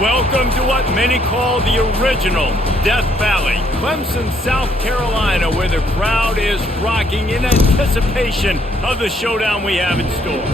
Welcome to what many call the original Death Valley, Clemson, South Carolina, where the crowd is rocking in anticipation of the showdown we have in store.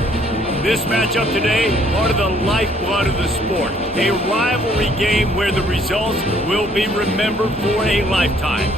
This matchup today, part of the lifeblood of the sport, a rivalry game where the results will be remembered for a lifetime.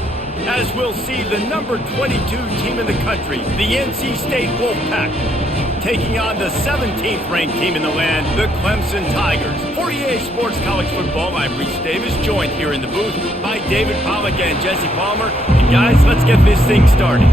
As we'll see the number 22 team in the country, the NC State Wolfpack, taking on the 17th ranked team in the land, the Clemson Tigers. For EA Sports College Football, I'm Reese Davis, joined here in the booth by David Pollack and Jesse Palmer. And guys, let's get this thing started.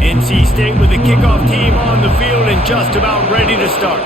NC State with the kickoff team on the field and just about ready to start.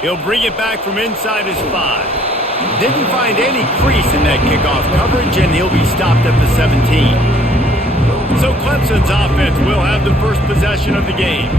He'll bring it back from inside his 5. Didn't find any crease in that kickoff coverage, and he'll be stopped at the 17. So Clemson's offense will have the first possession of the game.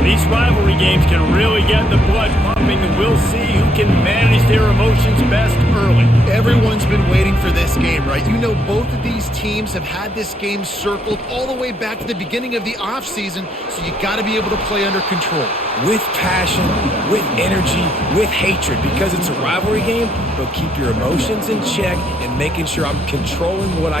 These rivalry games can really get the blood pumping, and we'll see who can manage their emotions best early. Everyone's been waiting for this game, right? You know, both of these teams have had this game circled all the way back to the beginning of the offseason, so you got to be able to play under control. With passion, with energy, with hatred, because it's a rivalry game, but keep your emotions in check and making sure I'm controlling what I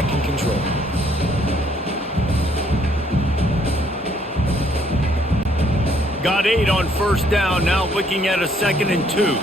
can control. Got 8 on first down, now looking at a 2nd and 2.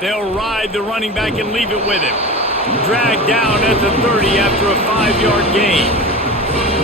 They'll ride the running back and leave it with him. Dragged down at the 30 after a 5-yard gain.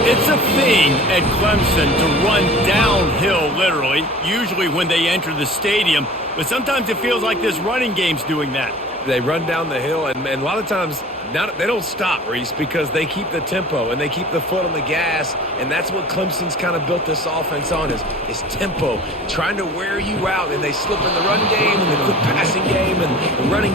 It's a thing at Clemson to run downhill, literally, usually when they enter the stadium, but sometimes it feels like this running game's doing that. They run down the hill, and a lot of times they don't stop, Reese, because they keep the tempo and they keep the foot on the gas, and that's what Clemson's kind of built this offense on is tempo, trying to wear you out, and they slip in the run game and the quick passing game and the running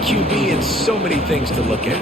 QB, and so many things to look at.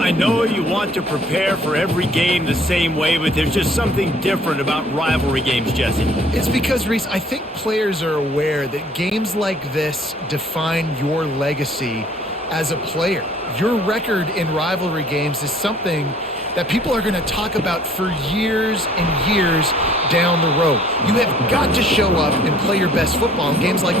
I know you want to prepare for every game the same way, but there's just something different about rivalry games, Jesse. It's because, Reese, I think players are aware that games like this define your legacy as a player. Your record in rivalry games is something that people are going to talk about for years and years down the road. You have got to show up and play your best football in games like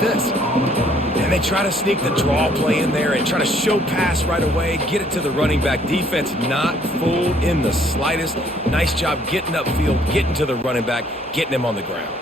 this. And they try to sneak the draw play in there and try to show pass right away, get it to the running back. Defense not fooled in the slightest. Nice job getting upfield, getting to the running back, getting him on the ground.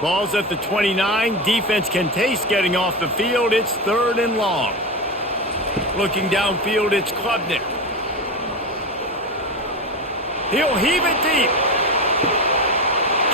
Ball's at the 29. Defense can taste getting off the field. It's 3rd and long. Looking downfield, it's Klubnik. He'll heave it deep.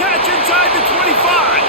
Catch inside the 25.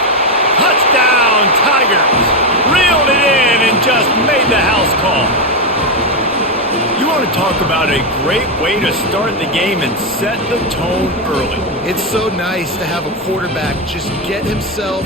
Touchdown, Tigers. Reeled it in and just made the house call. You want to talk about a great way to start the game and set the tone early. It's so nice to have a quarterback just get himself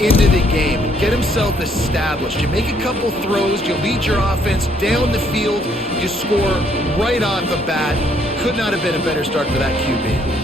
into the game, get himself established. You make a couple throws, you lead your offense down the field, you score right off the bat. Could not have been a better start for that QB.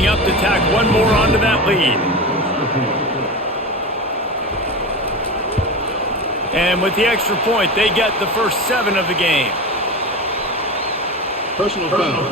Up to tack one more onto that lead. And with the extra point, they get the first 7 of the game. Personal foul.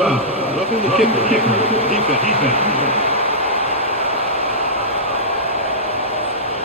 Roughing the kicker. Defense.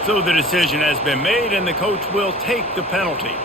So the decision has been made, and the coach will take the penalty.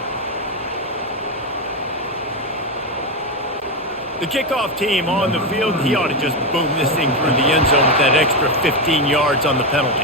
The kickoff team on the field, he ought to just boom this thing through the end zone with that extra 15 yards on the penalty.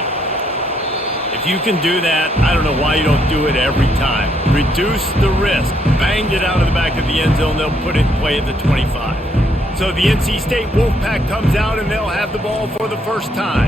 If you can do that, I don't know why you don't do it every time. Reduce the risk. Banged it out of the back of the end zone, they'll put it in play at the 25. So the NC State Wolfpack comes out and they'll have the ball for the first time.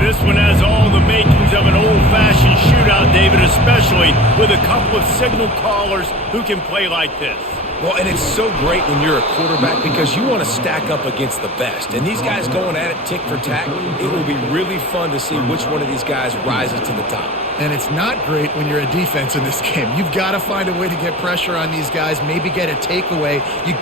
This one has all the makings of an old-fashioned shootout, David, especially with a couple of signal callers who can play like this. Well, and it's so great when you're a quarterback because you want to stack up against the best. And these guys going at it tick for tack, it will be really fun to see which one of these guys rises to the top. And it's not great when you're a defense in this game. You've got to find a way to get pressure on these guys, maybe get a takeaway. You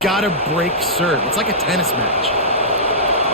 got to break serve. It's like a tennis match.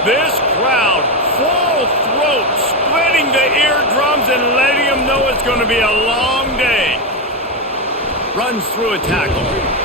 This crowd, full throat, splitting the eardrums and letting them know it's going to be a long day. Runs through a tackle.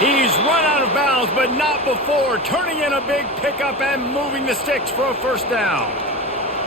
He's run out of bounds, but not before turning in a big pickup and moving the sticks for a first down.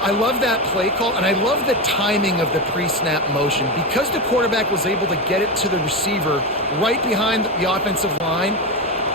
I love that play call, and I love the timing of the pre-snap motion. Because the quarterback was able to get it to the receiver right behind the offensive line,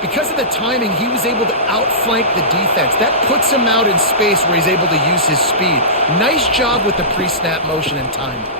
because of the timing, he was able to outflank the defense. That puts him out in space where he's able to use his speed. Nice job with the pre-snap motion and timing.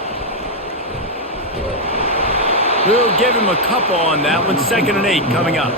We'll give him a couple on that one. 2nd and 8 coming up.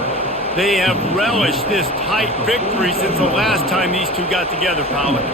They have relished this tight victory since the last time these two got together, Pollard.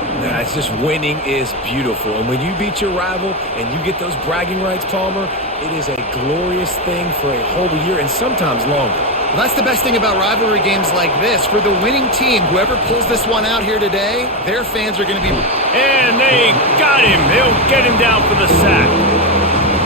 It's just winning is beautiful. And when you beat your rival and you get those bragging rights, Palmer, it is a glorious thing for a whole year and sometimes longer. Well, that's the best thing about rivalry games like this. For the winning team, whoever pulls this one out here today, their fans are going to be... And they got him. He'll get him down for the sack.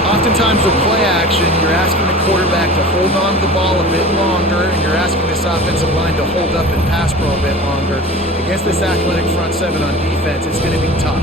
Oftentimes with play action, you're asking the quarterback to hold on to the ball a bit longer, and you're asking this offensive line to hold up and pass pro a bit longer. Against this athletic front seven on defense, it's going to be tough.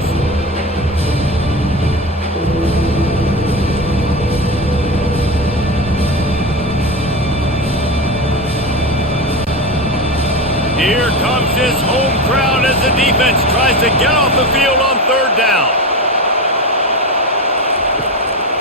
Here comes this home crowd as the defense tries to get off the field on 3rd down.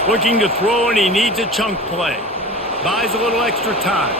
Looking to throw, and he needs a chunk play. Buys a little extra time.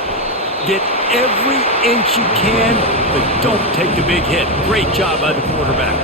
Get every inch you can, but don't take the big hit. Great job by the quarterback.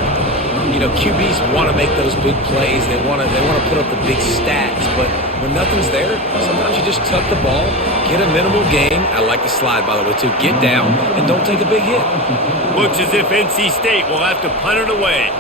You know, QBs want to make those big plays. They want to put up the big stats. But when nothing's there, sometimes you just tuck the ball, get a minimal gain. I like the slide, by the way, too. Get down and don't take a big hit. Looks as if NC State will have to punt it away.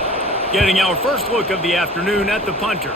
Getting our first look of the afternoon at the punter.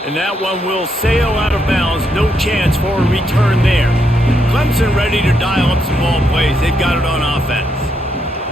And that one will sail out of bounds. No chance for a return there. Clemson ready to dial up some ball plays. They've got it on offense.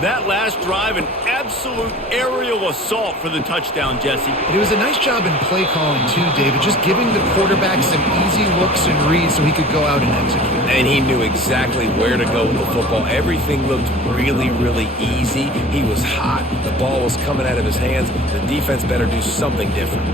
That last drive, an absolute aerial assault for the touchdown, Jesse. And it was a nice job in play calling too, David. Just giving the quarterback some easy looks and reads so he could go out and execute. And he knew exactly where to go with the football. Everything looked really, really easy. He was hot. The ball was coming out of his hands. The defense better do something different.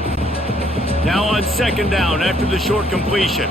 Now on 2nd down after the short completion.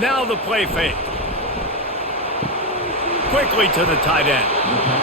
Now the play fake. Quickly to the tight end.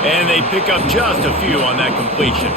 And they pick up just a few on that completion.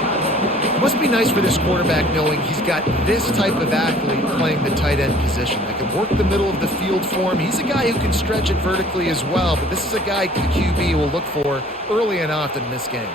It must be nice for this quarterback knowing he's got this type of athlete playing the tight end position that can work the middle of the field for him. He's a guy who can stretch it vertically as well, but this is a guy the QB will look for early and often in this game.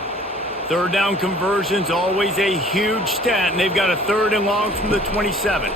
3rd down conversion's always a huge stat, and they've got a 3rd and long from the 27.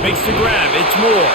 Makes the grab. It's Moore.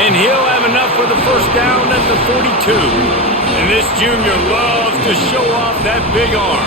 And he'll have enough for the first down at the 42. And this junior loves to show off that big arm.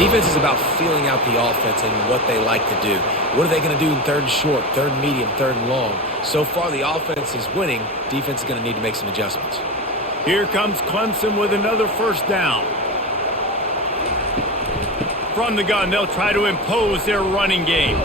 Defense is about feeling out the offense and what they like to do. What are they going to do in 3rd and short, 3rd and medium, 3rd and long? So far, the offense is winning. Defense is going to need to make some adjustments. Here comes Clemson with another first down. From the gun, they'll try to impose their running game.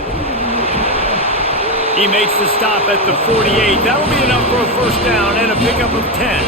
He makes the stop at the 48. That'll be enough for a first down and a pickup of 10.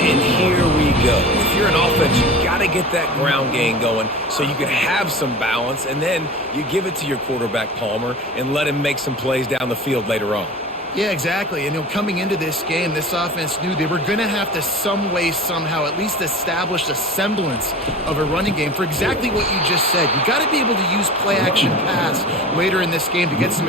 And here we go. If you're an offense, you got to get that ground game going so you can have some balance, and then you give it to your quarterback, Palmer, and let him make some plays down the field later on. Yeah, exactly. And coming into this game, this offense knew they were going to have to some way, somehow, at least establish a semblance of a running game for exactly what you just said. You got to be able to use play-action pass later in this game to get some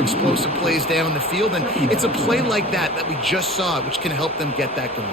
explosive plays down the field, and it's a play like that we just saw, which can help them get that going.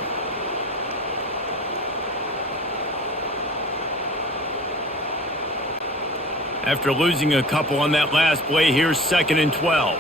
After losing a couple on that last play, here's 2nd and 12.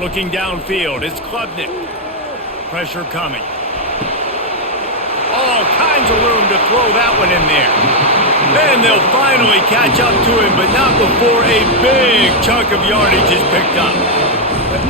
Looking downfield, it's Klubnik. Pressure coming. All kinds of room to throw that one in there. And they'll finally catch up to him, but not before a big chunk of yardage is picked up.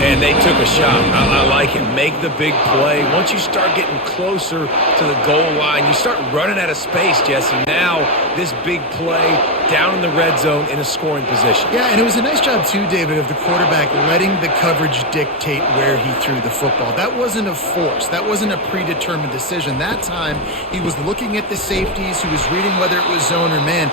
And they took a shot. I like it. Make the big play. Once you start getting closer to the goal line, you start running out of space, Jesse. Now, this big play down in the red zone in a scoring position. Yeah, and it was a nice job, too, David, of the quarterback letting the coverage dictate where he threw the football. That wasn't a force. That wasn't a predetermined decision. That time, he was looking at the safeties. He was reading whether it was zone or man.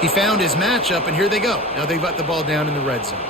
He found his matchup, and here they go. Now they've got the ball down in the red zone.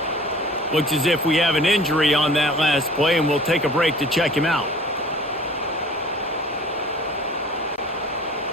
Looks as if we have an injury on that last play, and we'll take a break to check him out.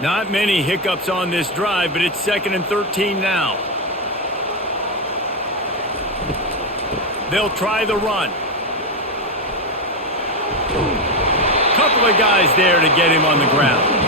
Not many hiccups on this drive, but it's 2nd and 13 now. They'll try the run. Couple of guys there to get him on the ground.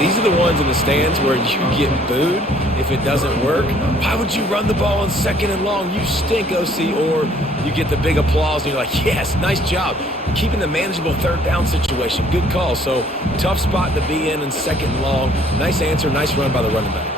These are the ones in the stands where you get booed if it doesn't work. Why would you run the ball on 2nd and long? You stink, OC. Or you get the big applause and you're like, yes, nice job. Keeping the manageable 3rd down situation. Good call. So tough spot to be in 2nd and long. Nice answer, nice run by the running back.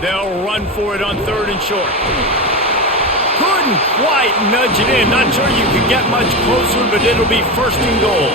They'll run for it on 3rd and short. Couldn't quite nudge it in. Not sure you could get much closer, but it'll be 1st and goal.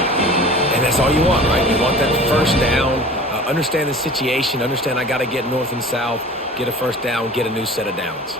And that's all you want, right? You want that 1st down, understand the situation, understand I got to get north and south, get a 1st down, get a new set of downs.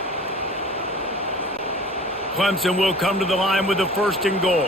Clemson will come to the line with a 1st and goal.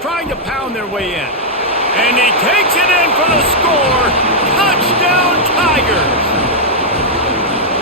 Trying to pound their way in. And he takes it in for the score. Touchdown, Tigers!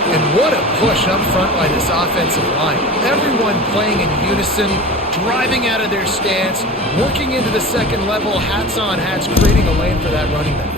And what a push up front by this offensive line. Everyone playing in unison, driving out of their stance, working into the 2nd level, hats on hats, creating a lane for that running back.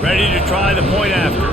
Ready to try the point after.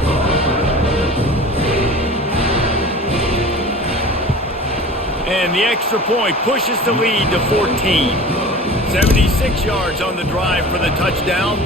And the extra point pushes the lead to 14. 76 yards on the drive for the touchdown.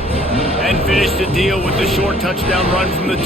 And finished the deal with the short touchdown run from the 2.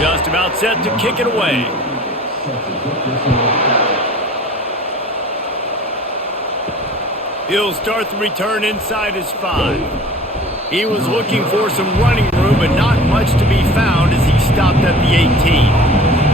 Just about set to kick it away. He'll start the return inside his 5. He was looking for some running room, but not much to be found as he stopped at the 18.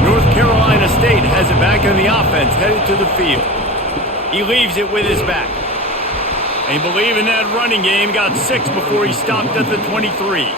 North Carolina State has it back on the offense, headed to the field. He leaves it with his back. And he believed in that running game, got 6 before he stopped at the 23.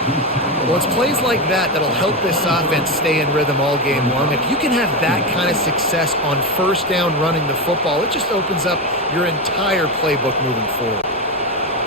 Well, it's plays like that that'll help this offense stay in rhythm all game long. If you can have that kind of success on 1st down running the football, it just opens up your entire playbook moving forward.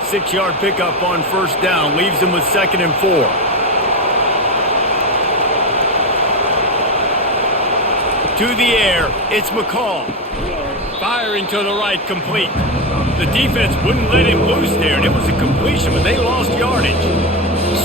6-yard pickup on 1st down, leaves him with 2nd and 4. To the air, it's McCall. Firing to the right, complete. The defense wouldn't let him loose there, and it was a completion, but they lost yardage.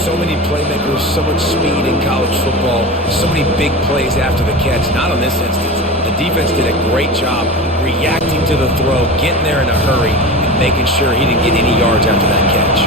So many playmakers, so much speed in college football, so many big plays after the catch. Not on this instance. The defense did a great job reacting to the throw, getting there in a hurry, and making sure he didn't get any yards after that catch.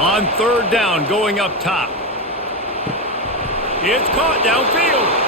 On 3rd down, going up top. It's caught downfield.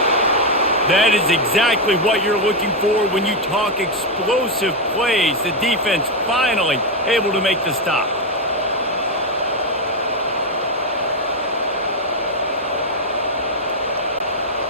That is exactly what you're looking for when you talk explosive plays. The defense finally able to make the stop.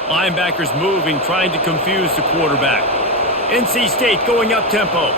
Linebackers moving, trying to confuse the quarterback. NC State going up tempo.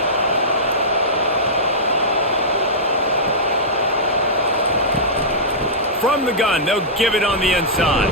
From the gun, they'll give it on the inside.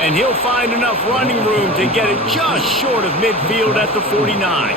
And he'll find enough running room to get it just short of midfield at the 49.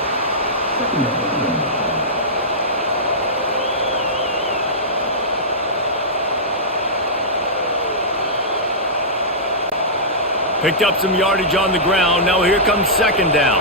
Picked up some yardage on the ground. Now here comes 2nd down.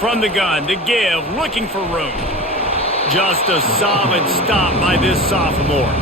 From the gun, to give, looking for room. Just a solid stop by this sophomore.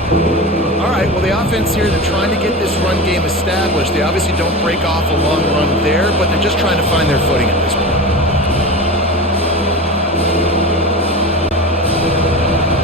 All right, well, the offense here, they're trying to get this run game established. They obviously don't break off a long run there, but they're just trying to find their footing at this point.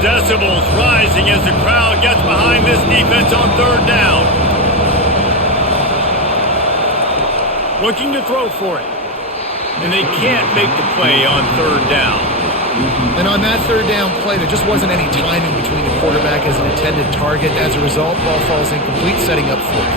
Decibels rising as the crowd gets behind this defense on third down. Looking to throw for it. And they can't make the play on third down. And on that third down play, there just wasn't any timing between the quarterback as an intended target. As a result, ball falls incomplete, setting up fourth.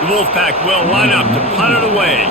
The Wolfpack will line up to punt it away.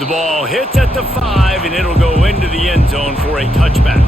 The ball hits at the 5, and it'll go into the end zone for a touchback.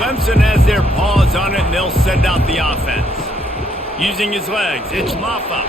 Clemson has their paws on it, and they'll send out the offense. Using his legs, it's Maffa.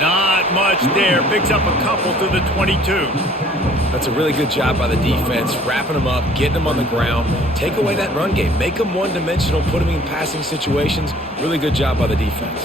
Not much there. Picks up a couple to the 22. That's a really good job by the defense, wrapping them up, getting them on the ground. Take away that run game. Make them one-dimensional, put them in passing situations. Really good job by the defense.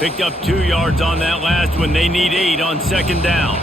Picked up 2 yards on that last one. They need 8 on second down.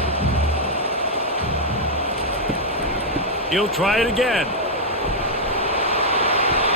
He'll try it again.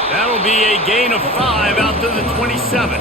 That'll be a gain of 5 out to the 27.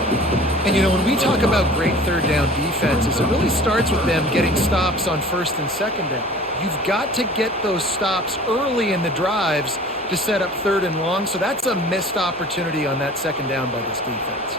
And, you know, when we talk about great third down defenses, it really starts with them getting stops on first and second down. You've got to get those stops early in the drives to set up third and long, so that's a missed opportunity on that second down by this defense.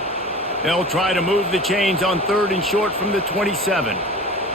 They'll try to move the chains on third and short from the 27.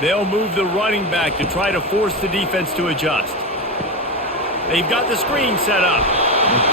They'll move the running back to try to force the defense to adjust. They've got the screen set up.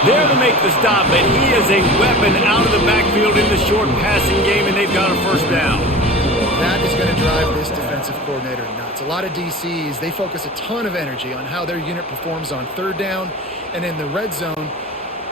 There to make the stop, but he is a weapon out of the backfield in the short passing game, and they've got a first down. That is going to drive this defensive coordinator nuts. A lot of DCs, they focus a ton of energy on how their unit performs on third down and in the red zone.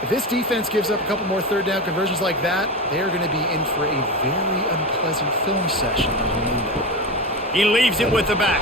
If this defense gives up a couple more third down conversions like that, they are going to be in for a very unpleasant film session on Monday. He leaves it with the back.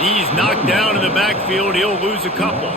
He's knocked down in the backfield. He'll lose a couple.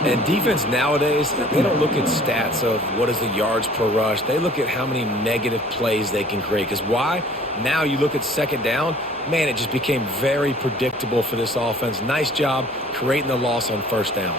And defense nowadays, they don't look at stats of what is the yards per rush. They look at how many negative plays they can create. Because why? Now you look at second down, man, it just became very predictable for this offense. Nice job creating the loss on first down.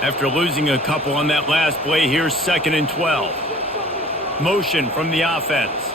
After losing a couple on that last play, here's 2nd and 12. Motion from the offense.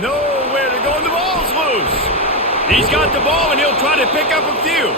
Nowhere to go, and the ball's loose. He's got the ball, and he'll try to pick up a few.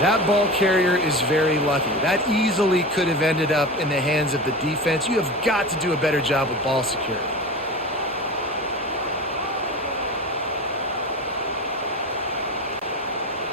That ball carrier is very lucky. That easily could have ended up in the hands of the defense. You have got to do a better job with ball security.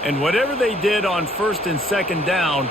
And whatever they did on first and second down,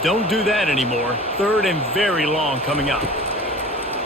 don't do that anymore. Third and very long coming up.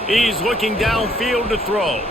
He's looking downfield to throw.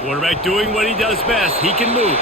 Quarterback doing what he does best. He can move.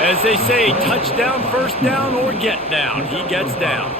As they say, touchdown, first down, or get down. He gets down.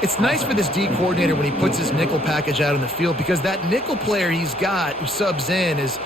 It's nice for this D coordinator when he puts his nickel package out in the field because that nickel player he's got who subs in is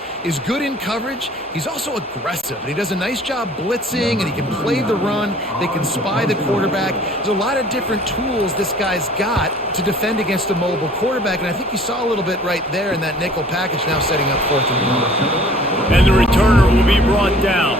good in coverage. He's also aggressive, and he does a nice job blitzing, and he can play the run. They can spy the quarterback. There's a lot of different tools this guy's got to defend against a mobile quarterback, and I think you saw a little bit right there in that nickel package now setting up 4th and long. And the returner will be brought down.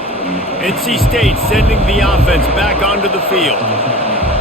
NC State sending the offense back onto the field.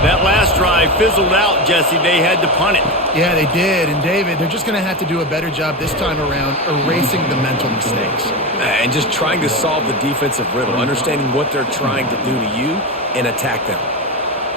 That last drive fizzled out, Jesse. They had to punt it. Yeah, they did. And, David, they're just going to have to do a better job this time around erasing the mental mistakes. And just trying to solve the defensive riddle, understanding what they're trying to do to you and attack them.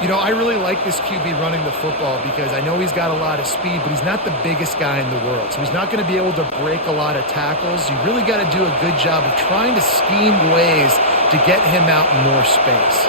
You know, I really like this QB running the football because I know he's got a lot of speed, but he's not the biggest guy in the world. So he's not going to be able to break a lot of tackles. You really got to do a good job of trying to scheme ways to get him out in more space.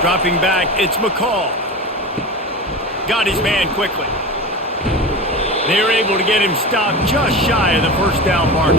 Dropping back, it's McCall. Got his man quickly. They're able to get him stopped just shy of the first down marker.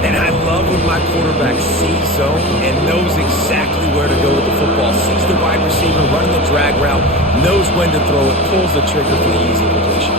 And I love when my quarterback sees zone and knows exactly where to go with the football. Sees the wide receiver running the drag route, knows when to throw it, pulls the trigger for the easy completion.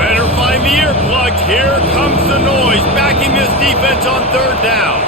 Better find the earplugs. Here comes the noise, backing this defense on third down.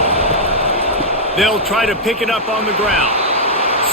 They'll try to pick it up on the ground.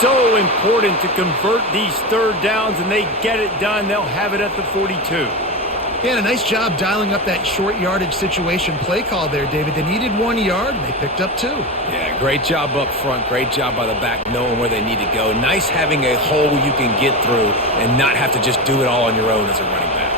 So important to convert these third downs, and they get it done. They'll have it at the 42. Yeah, and a nice job dialing up that short yardage situation play call there, David. They needed 1 yard, and they picked up 2. Yeah, great job up front. Great job by the back knowing where they need to go. Nice having a hole you can get through and not have to just do it all on your own as a running back.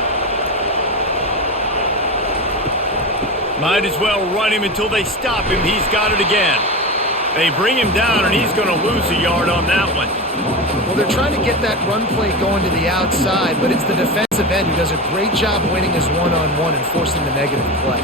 Might as well run him until they stop him. He's got it again. They bring him down, and he's going to lose a yard on that one. Well, they're trying to get that run play going to the outside, but it's the defensive end who does a great job winning his one-on-one and forcing the negative play.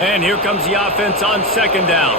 And here comes the offense on second down.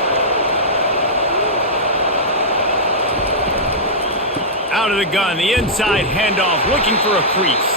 Out of the gun, the inside handoff, looking for a crease.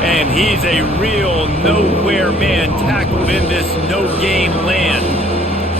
And he's a real nowhere man tackled in this no-gain land.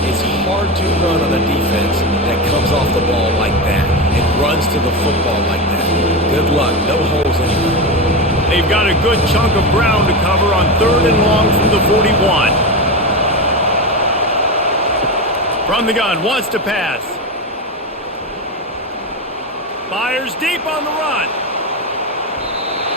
It's hard to run on a defense that comes off the ball like that and runs to the football like that. Good luck. No holes anywhere. They've got a good chunk of ground to cover on third and long from the 41. From the gun, wants to pass. Fires deep on the run.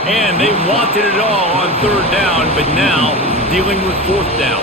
And they wanted it all on third down, but now dealing with fourth down.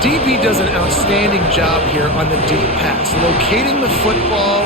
DB does an outstanding job here on the deep pass, locating the football,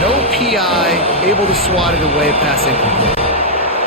no PI, able to swat it away, pass incomplete.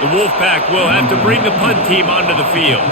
The Wolfpack will have to bring the punt team onto the field.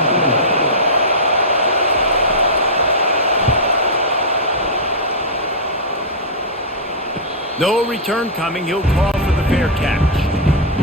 No return coming. He'll call for the fair catch.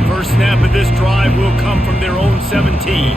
First snap of this drive will come from their own 17.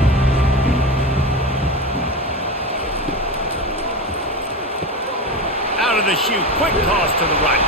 Out of the chute, quick toss to the right.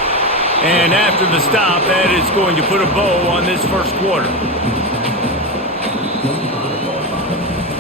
And after the stop, that is going to put a bow on this first quarter.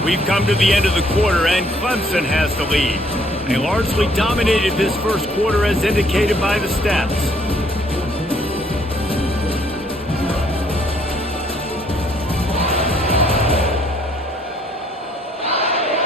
We've come to the end of the quarter, and Clemson has the lead. They largely dominated this first quarter as indicated by the stats.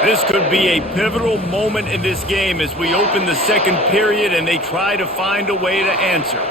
This could be a pivotal moment in this game as we open the second period and they try to find a way to answer.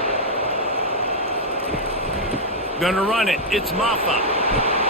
Gonna run it. It's Maffa.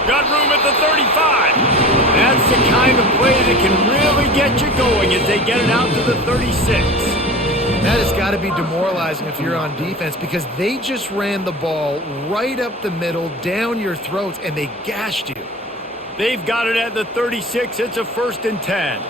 Got room at the 35. That's the kind of play that can really get you going as they get it out to the 36. That has got to be demoralizing if you're on defense because they just ran the ball right up the middle, down your throats, and they gashed you. They've got it at the 36. It's a 1st and 10.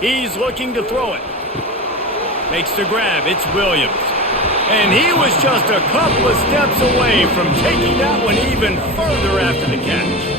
He's looking to throw it. Makes the grab. It's Williams. And he was just a couple of steps away from taking that one even further after the catch.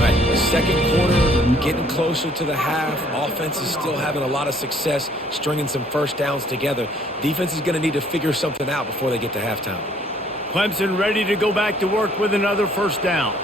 Right, second quarter, getting closer to the half. Offense is still having a lot of success stringing some first downs together. Defense is going to need to figure something out before they get to halftime. Clemson ready to go back to work with another first down.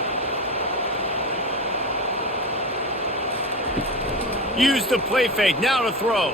Use the play fake, now to throw.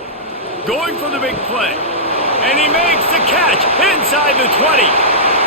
Going for the big play. And he makes the catch inside the 20.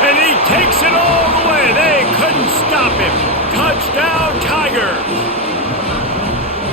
And he takes it all the way. They couldn't stop him. Touchdown, Tigers.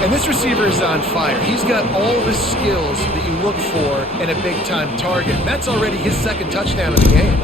And this receiver is on fire. He's got all the skills that you look for in a big-time target. And that's already his second touchdown of the game.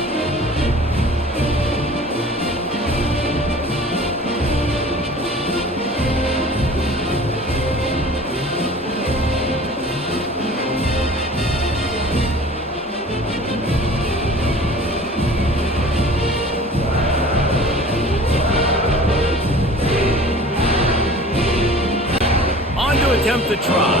Attempt to try.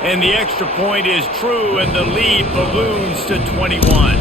And the extra point is true, and the lead balloons to 21.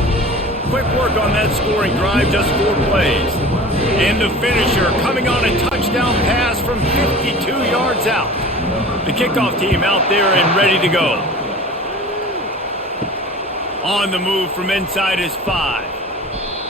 Quick work on that scoring drive, just 4 plays. And the finisher coming on a touchdown pass from 52 yards out. The kickoff team out there and ready to go. On the move from inside his 5.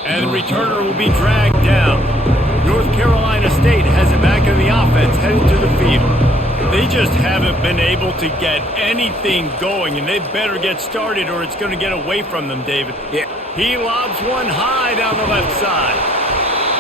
And the returner will be dragged down. North Carolina State has it back in the offense, headed to the field. They just haven't been able to get anything going, and they better get started or it's going to get away from them, David. Yeah, He lobs one high down the left side.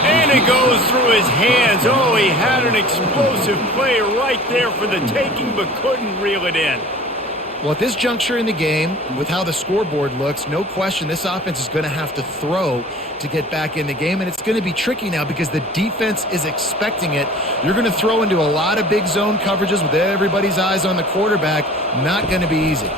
And it goes through his hands. Oh, he had an explosive play right there for the taking, but couldn't reel it in. Well, at this juncture in the game, with how the scoreboard looks, no question this offense is going to have to throw to get back in the game, and it's going to be tricky now because the defense is expecting it. You're going to throw into a lot of big zone coverages with everybody's eyes on the quarterback. Not going to be easy.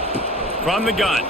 From the gun,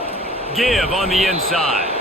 give on the inside.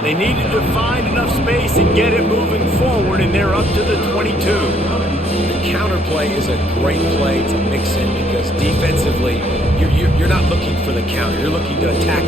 They needed to find enough space and get it moving forward, and they're up to the 22. The counter play is a great play to mix in because defensively, you're not looking for the counter. You're looking to attack.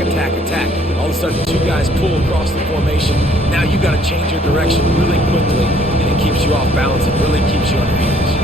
All of a sudden, two guys pull across the formation. Now you got to change your direction really quickly, and it keeps you off balance. It really keeps you on your heels.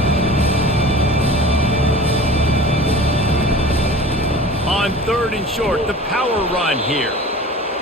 On 3rd and short, the power run here.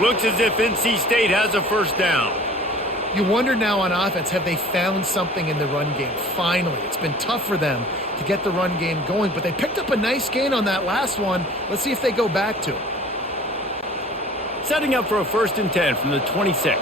Looks as if NC State has a first down. You wonder now on offense, have they found something in the run game? Finally, it's been tough for them to get the run game going, but they picked up a nice gain on that last one. Let's see if they go back to it. Setting up for a 1st and 10 from the 26.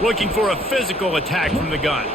Looking for a physical attack from the gun.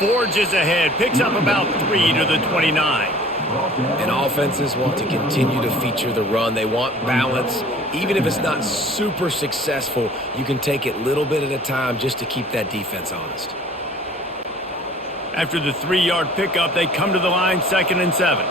Forges ahead, picks up about 3 to the 29. And offenses want to continue to feature the run. They want balance. Even if it's not super successful, you can take it little bit at a time just to keep that defense honest. After the 3-yard pickup, they come to the line 2nd and 7.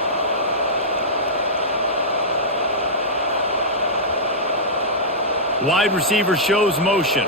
Wide receiver shows motion.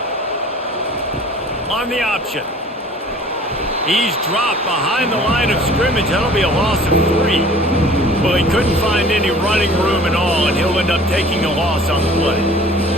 On the option. He's dropped behind the line of scrimmage. That'll be a loss of 3. Well, he couldn't find any running room at all, and he'll end up taking a loss on the play.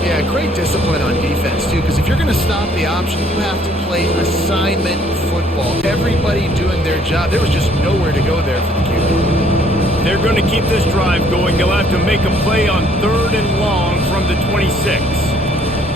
Yeah, great discipline on defense, too, because if you're going to stop the option, you have to play assignment football. Everybody doing their job. There was just nowhere to go there for the QB. They're going to keep this drive going. They'll have to make a play on 3rd and long from the 26.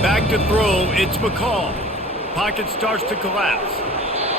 Back to throw, it's McCall. Pocket starts to collapse.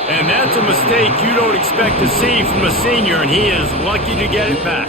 And that's a mistake you don't expect to see from a senior, and he is lucky to get it back.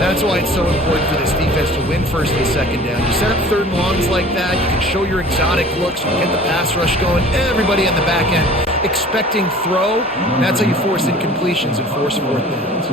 That's why it's so important for this defense to win 1st and 2nd down. You set up 3rd and longs like that, you can show your exotic looks, you can get the pass rush going, everybody in the back end expecting throw, and that's how you force incompletions and force 4th downs.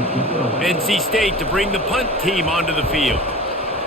NC State to bring the punt team onto the field.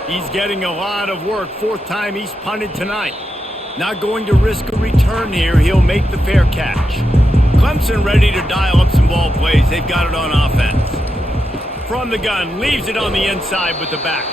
He's getting a lot of work, 4th time he's punted tonight. Not going to risk a return here, he'll make the fair catch. Clemson ready to dial up some ball plays. They've got it on offense. From the gun, leaves it on the inside with the back.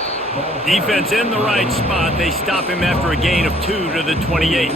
Defense in the right spot. They stop him after a gain of 2 to the 28.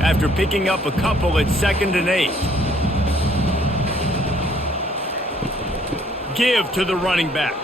After picking up a couple, it's 2nd and 8. Give to the running back.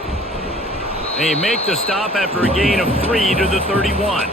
They make the stop after a gain of 3 to the 31.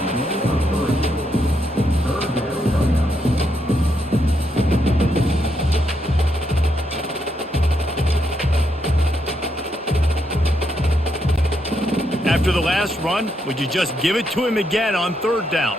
After the last run, would you just give it to him again on 3rd down?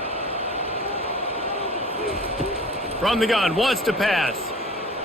From the gun, wants to pass.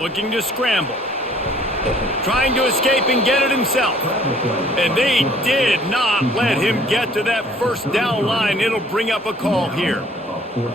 Looking to scramble. Trying to escape and get it himself. And they did not let him get to that 1st down line. It'll bring up a call here.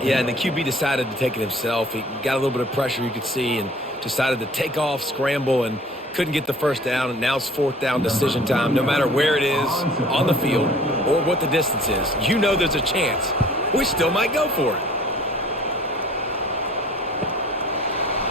Yeah, and the QB decided to take it himself. He got a little bit of pressure, you could see, and decided to take off, scramble, and couldn't get the 1st down. And now it's 4th down decision time. No matter where it is on the field or what the distance is, you know there's a chance we still might go for it.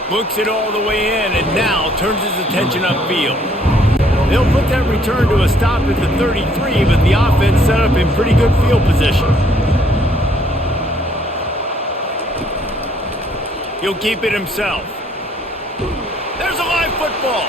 Looks it all the way in, and now turns his attention upfield. They'll put that return to a stop at the 33, but the offense set up in pretty good field position. He'll keep it himself. There's a live football.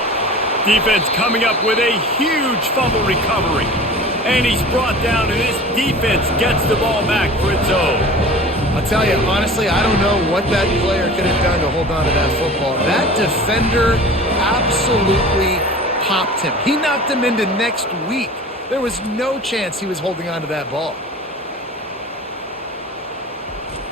Defense coming up with a huge fumble recovery. And he's brought down, and this defense gets the ball back for its own. I'll tell you, honestly, I don't know what that player could have done to hold on to that football. That defender absolutely popped him. He knocked him into next week. There was no chance he was holding on to that ball.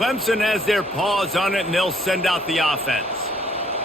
Clemson has their paws on it, and they'll send out the offense.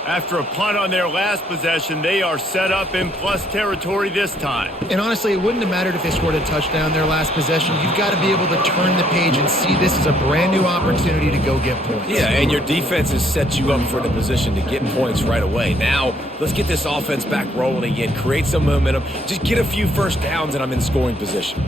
After a punt on their last possession, they are set up in plus territory this time. And honestly, it wouldn't have mattered if they scored a touchdown their last possession. You've got to be able to turn the page and see this as a brand new opportunity to go get points. Yeah, and your defense has set you up for the position to get points right away. Now, let's get this offense back rolling again, create some momentum, just get a few first downs, and I'm in scoring position.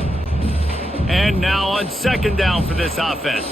And now on second down for this offense.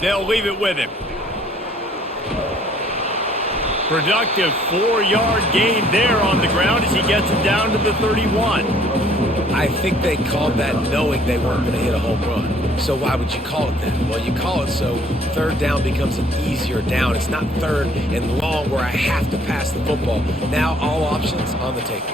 They'll leave it with him. Productive 4-yard gain there on the ground as he gets it down to the 31. I think they called that knowing they weren't going to hit a home run. So why would you call it that? Well, you call it so third down becomes an easier down. It's not third and long where I have to pass the football. Now all options on the table.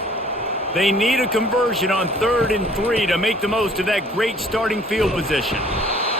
They need a conversion on 3rd and 3 to make the most of that great starting field position.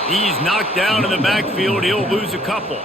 He's knocked down in the backfield. He'll lose a couple.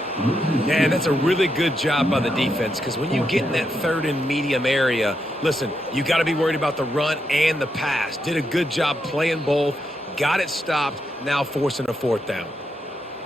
Yeah, that's a really good job by the defense because when you get in that 3rd and medium area, listen, you got to be worried about the run and the pass. Did a good job playing both, got it stopped, now forcing a 4th down.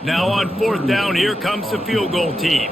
Now on 4th down, here comes the field goal team.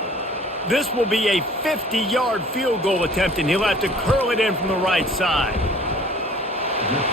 This will be a 50-yard field goal attempt, and he'll have to curl it in from the right side.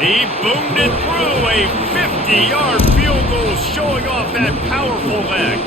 He boomed it through a 50-yard field goal, showing off that powerful leg.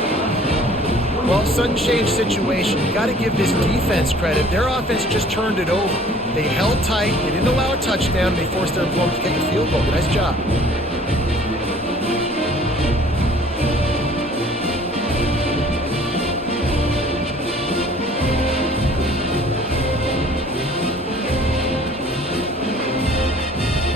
Well, sudden change situation. You got to give this defense credit. Their offense just turned it over. They held tight. They didn't allow a touchdown. They forced their opponent to kick a field goal. Nice job.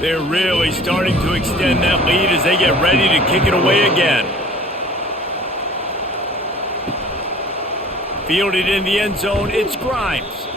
They're really starting to extend that lead as they get ready to kick it away again. Fielded in the end zone, it's Grimes.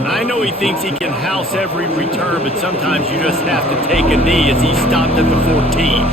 I know he thinks he can house every return, but sometimes you just have to take a knee as he stopped at the 14.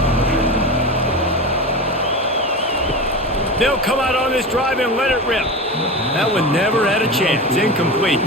They'll come out on this drive and let it rip. That one never had a chance. Incomplete.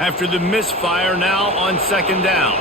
After the misfire, now on 2nd down.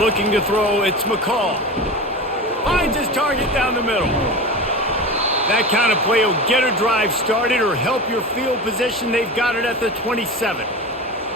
Looking to throw, it's McCall. Finds his target down the middle. That kind of play will get a drive started or help your field position. They've got it at the 27.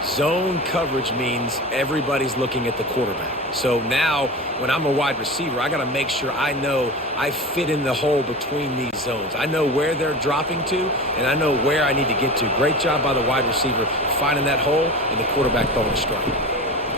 Zone coverage means everybody's looking at the quarterback. So now, when I'm a wide receiver, I got to make sure I know I fit in the hole between these zones. I know where they're dropping to, and I know where I need to get to. Great job by the wide receiver finding that hole, and the quarterback throwing a strike.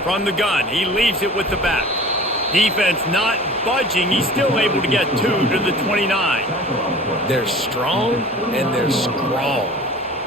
From the gun, he leaves it with the back. Defense not budging. He's still able to get 2 to the 29. They're strong, and they're strong.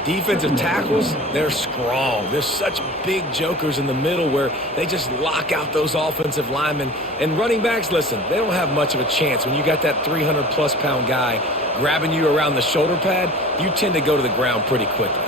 Defensive tackles, they're strong. There's such big jokers in the middle where they just lock out those offensive linemen. And running backs, listen, they don't have much of a chance. When you got that 300-plus pound guy grabbing you around the shoulder pad, you tend to go to the ground pretty quickly.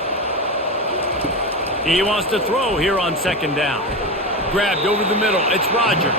He wants to throw here on 2nd down. Grabbed over the middle, it's Rodgers.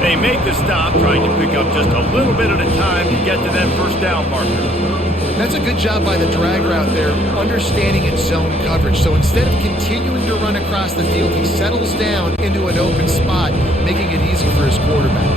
They make the stop, trying to pick up just a little bit at a time to get to that 1st down marker. That's a good job by the drag route there, understanding its zone coverage. So instead of continuing to run across the field, he settles down into an open spot, making it easy for his quarterback.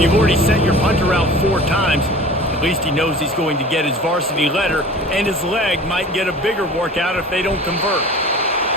You've already sent your punter out 4 times. At least he knows he's going to get his varsity letter, and his leg might get a bigger workout if they don't convert.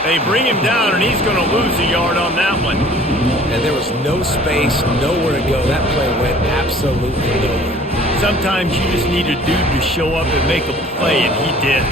They bring him down, and he's going to lose a yard on that one. And there was no space, nowhere to go. That play went absolutely nowhere. Sometimes you just need a dude to show up and make a play, and he did.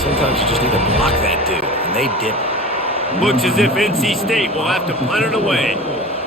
Sometimes you just need to block that dude, and they didn't. Looks as if NC State will have to punt it away.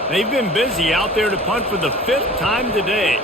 They've been busy out there to punt for the 5th time today.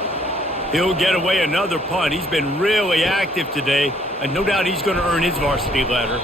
He'll get away another punt. He's been really active today, and no doubt he's going to earn his varsity letter.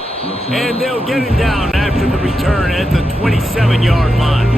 And they'll get him down after the return at the 27-yard line.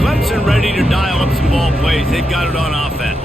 Clemson ready to dial up some ball plays. They've got it on offense.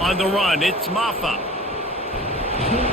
On the run, it's Maffa.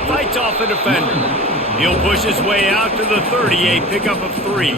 Fights off a defender. He'll push his way out to the 30, a pickup of 3.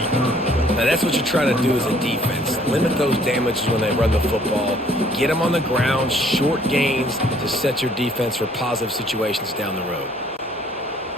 Now, that's what you're trying to do as a defense. Limit those damages when they run the football. Get them on the ground, short gains to set your defense for positive situations down the road.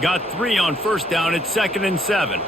Got 3 on first down. It's 2nd and 7.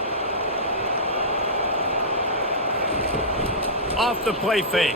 Off the play fake.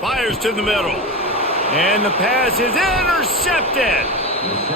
Fires to the middle. And the pass is intercepted.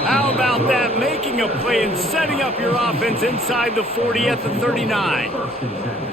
How about that? Making a play and setting up your offense inside the 40 at the 39.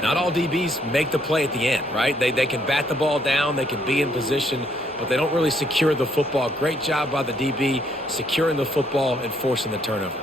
Not all DBs make the play at the end, right? They can bat the ball down, they can be in position, but they don't really secure the football. Great job by the DB securing the football and forcing the turnover.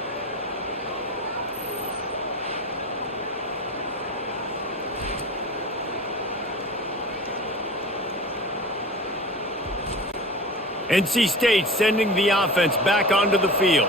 NC State sending the offense back onto the field.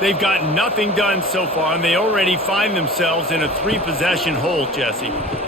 They've got nothing done so far, and they already find themselves in a 3-possession hole, Jesse.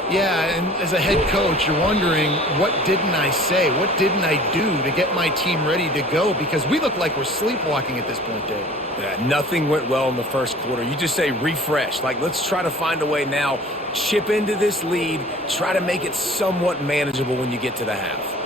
Yeah, and as a head coach, you're wondering, what didn't I say? What didn't I do to get my team ready to go? Because we look like we're sleepwalking at this point, Dave. Yeah, nothing went well in the first quarter. You just say refresh. Like, let's try to find a way now, chip into this lead, try to make it somewhat manageable when you get to the half.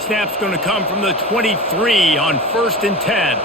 Snap's going to come from the 23 on 1st and 10.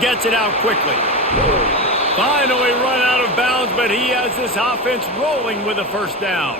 Gets it out quickly. Finally run out of bounds, but he has this offense rolling with a first down.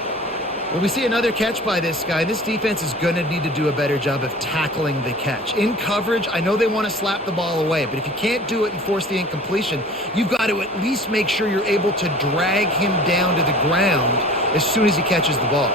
When we see another catch by this guy, this defense is going to need to do a better job of tackling the catch. In coverage, I know they want to slap the ball away, but if you can't do it and force the incompletion, you've got to at least make sure you're able to drag him down to the ground as soon as he catches the ball.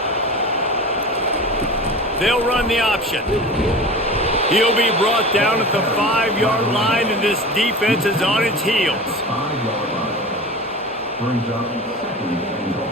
They'll run the option. He'll be brought down at the 5-yard line, and this defense is on its heels. 5-yard line. Brings up 2nd and goal.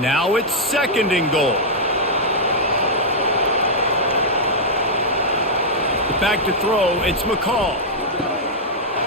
Now it's 2nd and goal. Back to throw, it's McCall.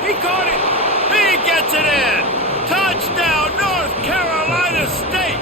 He caught it. He gets it in. Touchdown, North Carolina State.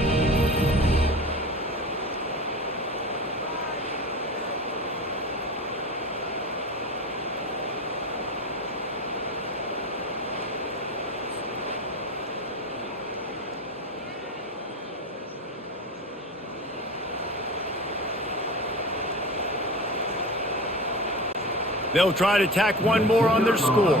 They'll try to tack one more on their score.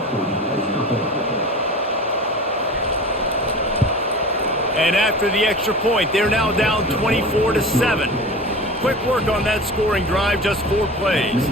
And after the extra point, they're now down 24-7. Quick work on that scoring drive, just 4 plays.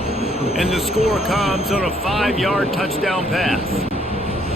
And the score comes on a 5-yard touchdown pass.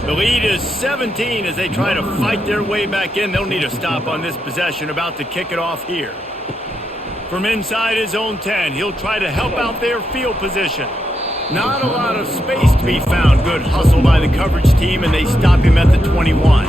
The lead is 17 as they try to fight their way back in. They'll need a stop on this possession, about to kick it off here. From inside his own 10, he'll try to help out their field position. Not a lot of space to be found. Good hustle by the coverage team, and they stop him at the 21.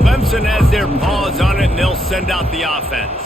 Clemson has their paws on it, and they'll send out the offense.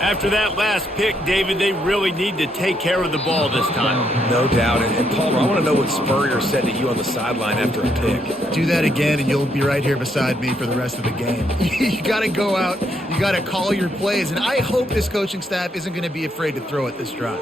After that last pick, David, they really need to take care of the ball this time. No doubt. And Palmer, I want to know what Spurrier said to you on the sideline after a pick. Do that again, and you'll be right here beside me for the rest of the game. You got to go out. You got to call your plays, and I hope this coaching staff isn't going to be afraid to throw it this drive.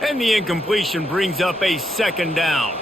And the incompletion brings up a 2nd down.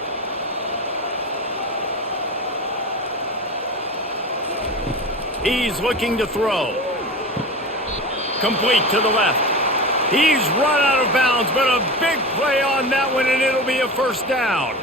He's looking to throw. Complete to the left. He's run out of bounds, but a big play on that one, and it'll be a first down.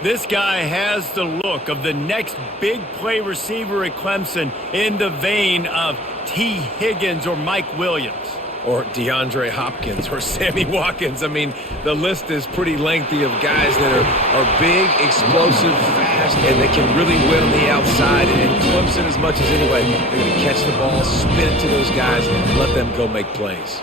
This guy has the look of the next big play receiver at Clemson, in the vein of T. Higgins or Mike Williams. Or DeAndre Hopkins or Sammy Watkins. I mean, the list is pretty lengthy of guys that are big, explosive, fast, and they can really win on the outside. And Clemson, as much as anybody, they're going to catch the ball, spin it to those guys, and let them go make plays.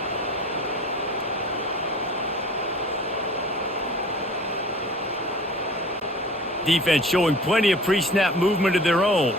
Defense showing plenty of pre-snap movement of their own.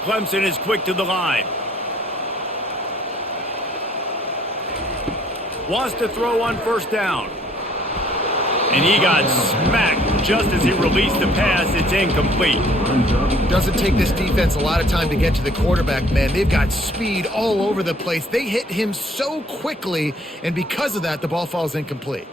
Clemson is quick to the line. Wants to throw on first down. And he got smacked just as he released the pass, it's incomplete. Doesn't take this defense a lot of time to get to the quarterback, man. They've got speed all over the place. They hit him so quickly, and because of that, the ball falls incomplete.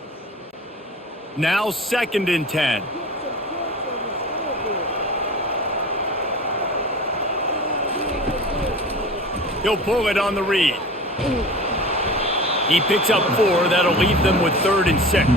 Now 2nd and 10. He'll pull it on the read. He picks up 4. That'll leave them with 3rd and 6.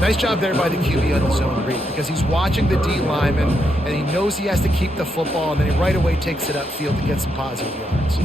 Nice job there by the QB on the zone read because he's watching the D lineman and he knows he has to keep the football, and then he right away takes it upfield to get some positive yards.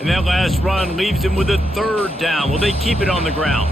And that last run leaves him with a 3rd down. Will they keep it on the ground?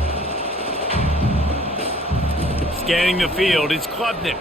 Scanning the field, it's Klubnik.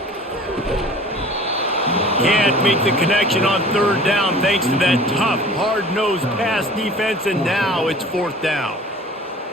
Can't make the connection on 3rd down thanks to that tough, hard-nosed pass defense, and now it's 4th down.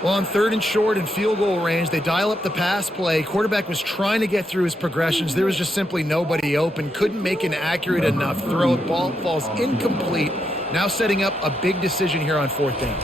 Well, on 3rd and short and field goal range, they dial up the pass play. Quarterback was trying to get through his progressions. There was just simply nobody open. Couldn't make an accurate enough throw. Ball falls incomplete. Now setting up a big decision here on 4th down.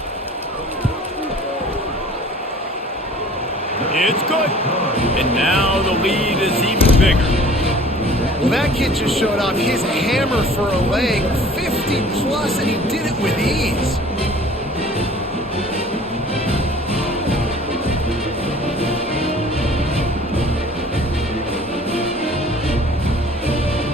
It's good. And now the lead is even bigger. Well, that kid just showed off his hammer for a leg, 50 plus, and he did it with ease.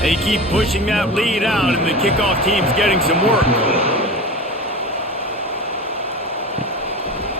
They keep pushing that lead out, and the kickoff team's getting some work.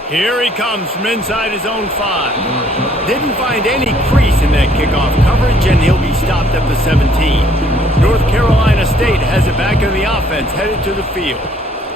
Here he comes from inside his own 5. Didn't find any crease in that kickoff coverage, and he'll be stopped at the 17. North Carolina State has it back in the offense, headed to the field.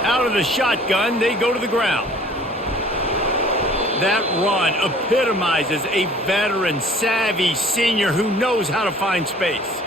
Out of the shotgun, they go to the ground. That run epitomizes a veteran, savvy senior who knows how to find space.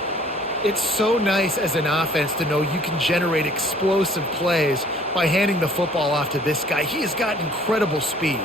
It's so nice as an offense to know you can generate explosive plays by handing the football off to this guy. He has got incredible speed.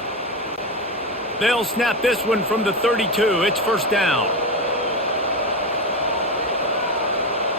They'll snap this one from the 32. It's 1st down.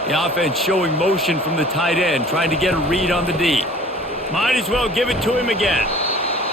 The offense showing motion from the tight end, trying to get a read on the D. Might as well give it to him again.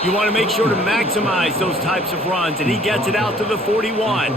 You want to make sure to maximize those types of runs, and he gets it out to the 41.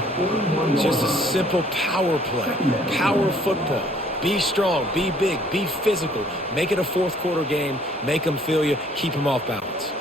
Just a simple power play, power football. Be strong, be big, be physical. Make it a 4th quarter game. Make them feel you. Keep them off balance.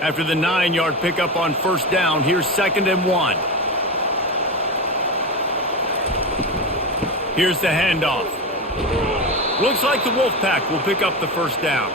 After the 9-yard pickup on 1st down, here's 2nd and 1. Here's the handoff. Looks like the Wolfpack will pick up the 1st down.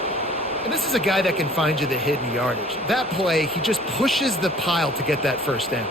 And this is a guy that can find you the hidden yardage. That play, he just pushes the pile to get that 1st down.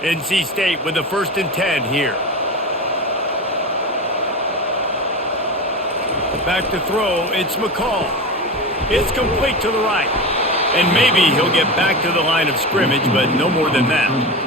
NC State with the 1st and 10 here. Back to throw, it's McCall. It's complete to the right. And maybe he'll get back to the line of scrimmage, but no more than that.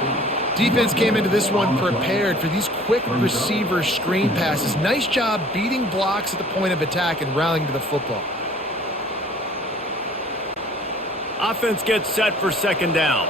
Defense came into this one prepared for these quick receiver screen passes. Nice job beating blocks at the point of attack and rallying to the football. Offense gets set for 2nd down.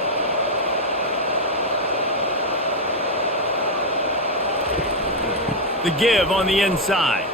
The give on the inside.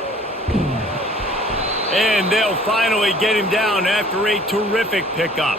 And they'll finally get him down after a terrific pickup.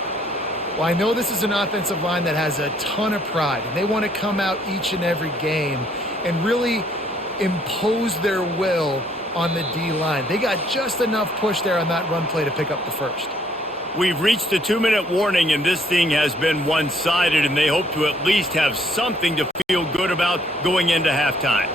Well, I know this is an offensive line that has a ton of pride, and they want to come out each and every game and really impose their will on the D-line. They got just enough push there on that run play to pick up the 1st. We've reached the 2-minute warning, and this thing has been one-sided, and they hope to at least have something to feel good about going into halftime.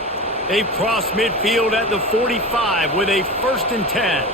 They've crossed midfield at the 45 with a 1st and 10.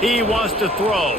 He wants to throw.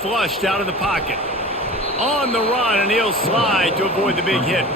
Flushed out of the pocket. On the run, and he'll slide to avoid the big hit.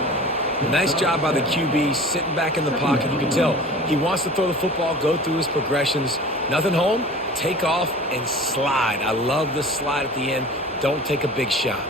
Nice job by the QB sitting back in the pocket. You can tell he wants to throw the football, go through his progressions. Nothing home, take off, and slide. I love the slide at the end. Don't take a big shot.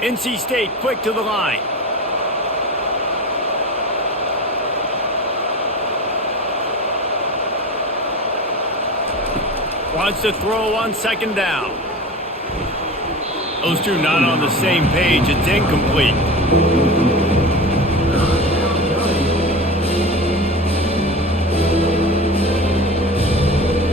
NC State quick to the line. Wants to throw on 2nd down. Those two not on the same page. It's incomplete.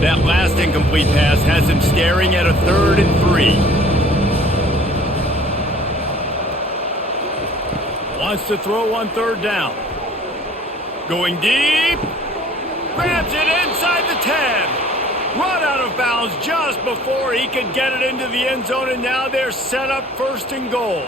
That last incomplete pass has him staring at a 3rd and 3. Wants to throw on 3rd down. Going deep. Grabs it inside the 10. Run out of bounds just before he could get it into the end zone, and now they're set up 1st and goal.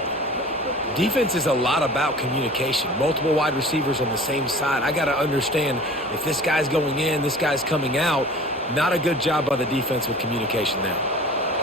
Defense is a lot about communication. Multiple wide receivers on the same side. I got to understand if this guy's going in, this guy's coming out. Not a good job by the defense with communication there.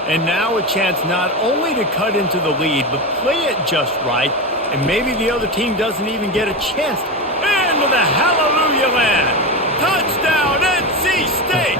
And now a chance not only to cut into the lead, but play it just right, and maybe the other team doesn't even get a chance. Into the hallelujah land. Touchdown, NC State.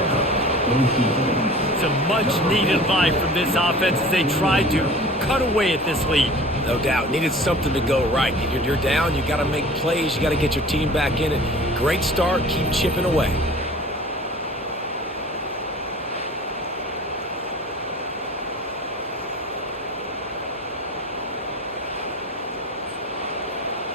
It's a much-needed life from this offense as they try to cut away at this lead. No doubt. Needed something to go right. You're down. You got to make plays. You got to get your team back in it. Great start. Keep chipping away.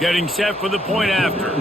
Getting set for the point after.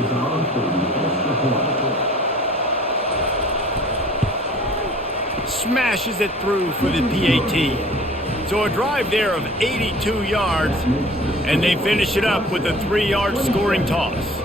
Smashes it through for the PAT. So a drive there of 82 yards, and they finish it up with a 3-yard scoring toss.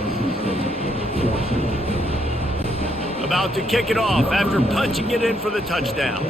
About to kick it off after punching it in for the touchdown.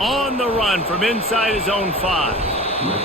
On the run from inside his own 5.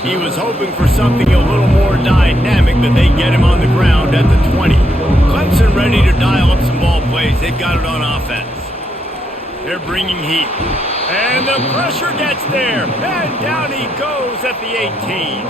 He was hoping for something a little more dynamic, but they get him on the ground at the 20. Clemson ready to dial up some ball plays. They've got it on offense. They're bringing heat. And the pressure gets there. And down he goes at the 18.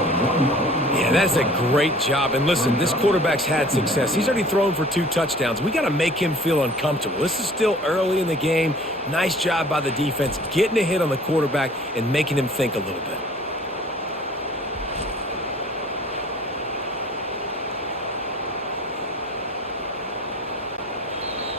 Yeah, that's a great job. And listen, this quarterback's had success. He's already thrown for 2 touchdowns. We got to make him feel uncomfortable. This is still early in the game. Nice job by the defense, getting a hit on the quarterback and making him think a little bit.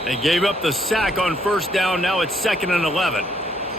They gave up the sack on 1st down. Now it's 2nd and 11.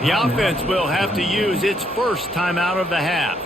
The offense will have to use its first timeout of the half.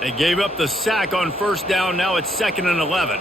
They gave up the sack on 1st down. Now it's 2nd and 11.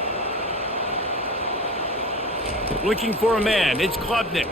Looking for a man. It's Klubnik.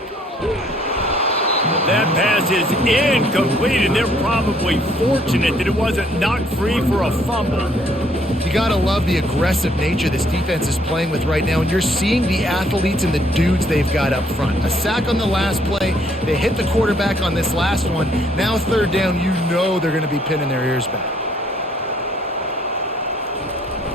That pass is incomplete, and they're probably fortunate that it wasn't knocked free for a fumble. You got to love the aggressive nature this defense is playing with right now, and you're seeing the athletes and the dudes they've got up front. A sack on the last play. They hit the quarterback on this last one. Now 3rd down, you know they're going to be pinning their ears back.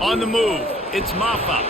On the move, it's Maffa.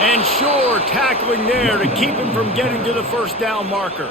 And sure, tackling there to keep him from getting to the 1st down marker.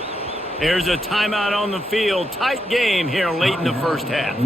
There's a timeout on the field. Tight game here late in the 1st half.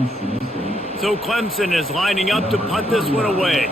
So Clemson is lining up to punt this one away.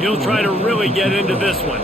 He'll try to really get into this one.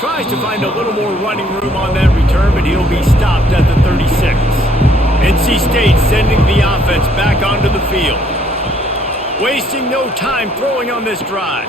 Tries to find a little more running room on that return, but he'll be stopped at the 36. NC State sending the offense back onto the field. Wasting no time throwing on this drive.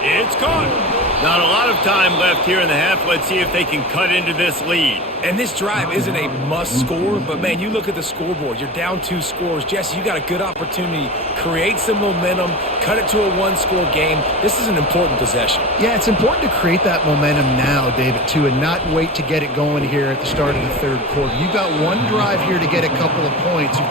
It's caught. Not a lot of time left here in the half. Let's see if they can cut into this lead. And this drive isn't a must score, but man, you look at the scoreboard. You're down 2 scores. Jesse, you got a good opportunity. Create some momentum. Cut it to a 1-score game. This is an important possession. Yeah, it's important to create that momentum now, David, too, and not wait to get it going here at the start of the 3rd quarter. You've got one drive here to get a couple of points. You've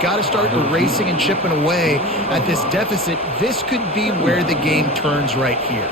got to start erasing and chipping away at this deficit. This could be where the game turns right here.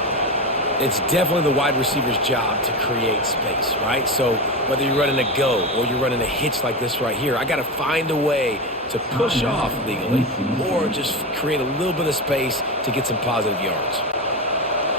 It's definitely the wide receiver's job to create space, right? So whether you're running a go or you're running a hitch like this right here, I got to find a way to push off legally or just create a little bit of space to get some positive yards.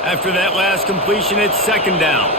After that last completion, it's 2nd down.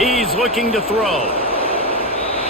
He's looking to throw.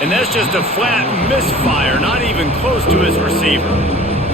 And that's just a flat misfire, not even close to his receiver.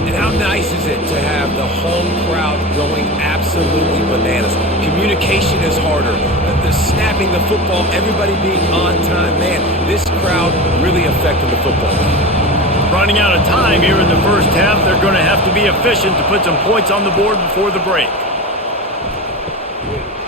And how nice is it to have the home crowd going absolutely bananas? Communication is harder. The snapping the football, everybody being on time. Man, this crowd really affected the football game. Running out of time here in the first half. They're going to have to be efficient to put some points on the board before the break.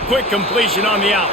Quick completion on the out.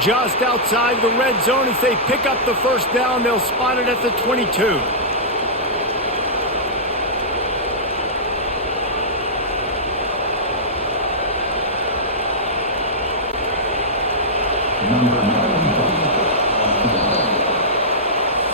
Just outside the red zone. If they pick up the first down, they'll spot it at the 22.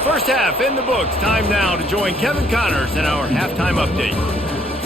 First half in the books. Time now to join Kevin Connors in our halftime update.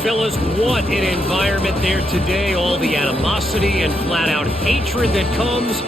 Fellas, what an environment there today. All the animosity and flat-out hatred that comes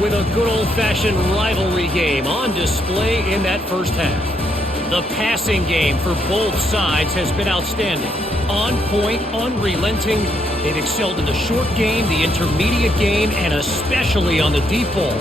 with a good old-fashioned rivalry game on display in that first half. The passing game for both sides has been outstanding. On point, unrelenting. They've excelled in the short game, the intermediate game, and especially on the deep ball.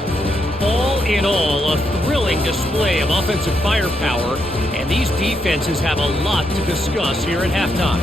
All in all, a thrilling display of offensive firepower, and these defenses have a lot to discuss here at halftime.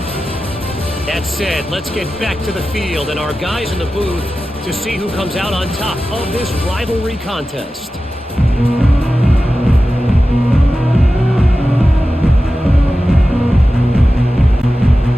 That said, let's get back to the field and our guys in the booth to see who comes out on top of this rivalry contest.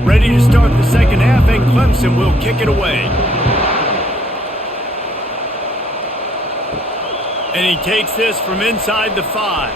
Ready to start the second half, and Clemson will kick it away. And he takes this from inside the 5.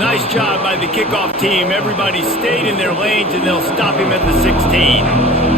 Nice job by the kickoff team. Everybody stayed in their lanes, and they'll stop him at the 16.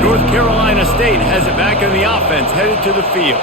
North Carolina State has it back in the offense, headed to the field.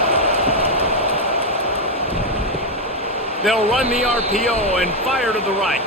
They'll run the RPO and fire to the right.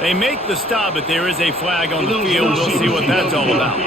They make the stop, but there is a flag on the field. We'll see what that's all about.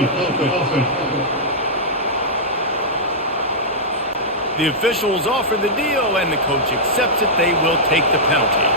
The officials offer the deal, and the coach accepts it. They will take the penalty.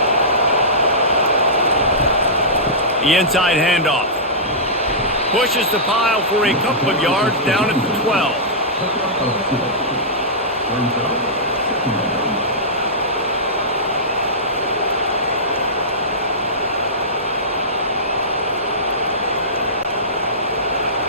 The inside handoff. Pushes the pile for a couple of yards down at the 12.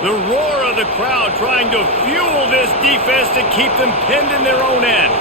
The roar of the crowd trying to fuel this defense to keep them pinned in their own end.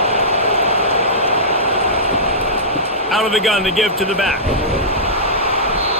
Out of the gun to give to the back.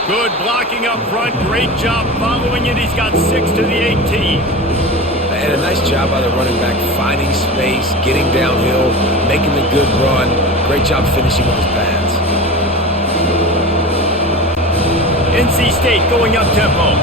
Good blocking up front. Great job following it. He's got 6 to the 18. And a nice job by the running back, finding space, getting downhill, making the good run. Great job finishing with his pads. NC State going up tempo.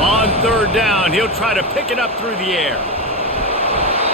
On third down, he'll try to pick it up through the air.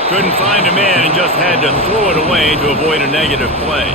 Couldn't find a man and just had to throw it away to avoid a negative play.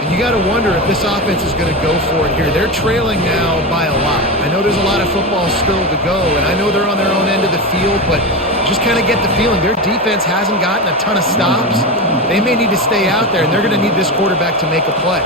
And you got to wonder if this offense is going to go for it here. They're trailing now by a lot. I know there's a lot of football still to go, and I know they're on their own end of the field, but just kind of get the feeling their defense hasn't gotten a ton of stops. They may need to stay out there, and they're going to need this quarterback to make a play.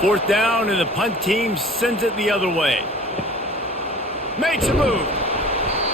Fourth down, and the punt team sends it the other way. Makes a move.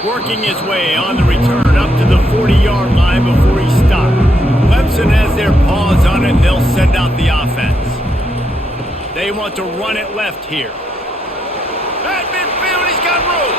Working his way on the return up to the 40-yard line before he stopped. Clemson has their paws on it, and they'll send out the offense. They want to run it left here. At midfield, he's got room.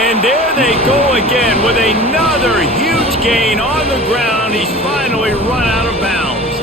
And there they go again with another huge gain on the ground. He's finally run out of bounds.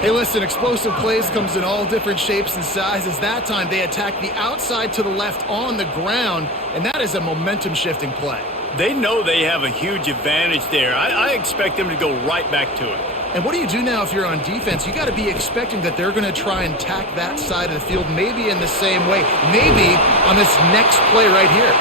Hey, listen, explosive plays comes in all different shapes and sizes. That time they attack the outside to the left on the ground, and that is a momentum-shifting play. They know they have a huge advantage there. I expect them to go right back to it. And what do you do now if you're on defense? You got to be expecting that they're going to try and tack that side of the field, maybe in the same way, maybe on this next play right here.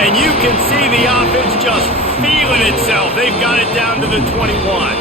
And you can see the offense just feeling itself. They've got it down to the 21.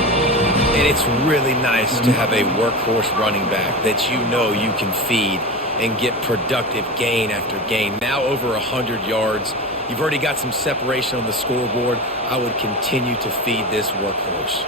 And it's really nice to have a workhorse running back that you know you can feed and get productive gain after gain. Now over 100 yards. You've already got some separation on the scoreboard. I would continue to feed this workhorse.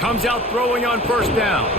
Comes out throwing on first down.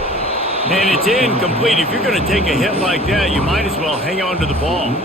And it's incomplete. If you're going to take a hit like that, you might as well hang on to the ball.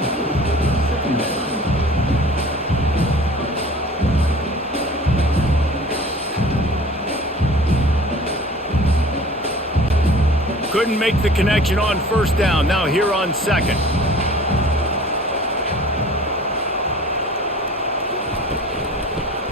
Couldn't make the connection on first down. Now here on second.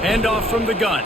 Handoff from the gun.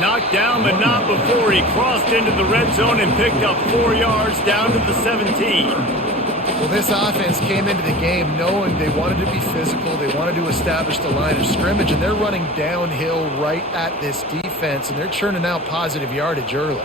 Knocked down, but not before he crossed into the red zone and picked up 4 yards down to the 17. Well, this offense came into the game knowing they wanted to be physical. They wanted to establish the line of scrimmage, and they're running downhill right at this defense, and they're churning out positive yardage early.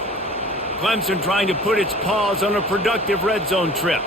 Clemson trying to put its paws on a productive red zone trip.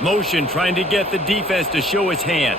Motion trying to get the defense to show his hand.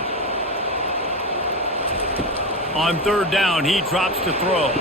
On third down, he drops to throw.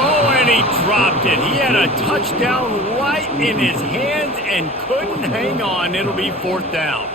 Oh, and he dropped it. He had a touchdown right in his hands and couldn't hang on. It'll be fourth down.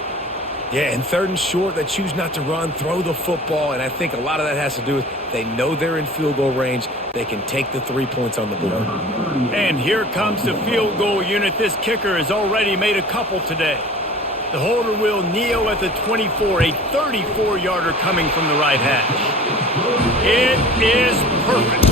Yeah, and third and short, they choose not to run, throw the football, and I think a lot of that has to do with they know they're in field goal range. They can take the 3 points on the board. And here comes the field goal unit. This kicker has already made a couple today. The holder will kneel at the 24, a 34-yarder coming from the right hash. It is perfect,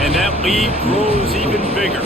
and that lead grows even bigger.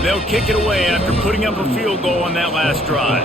They'll kick it away after putting up a field goal on that last drive.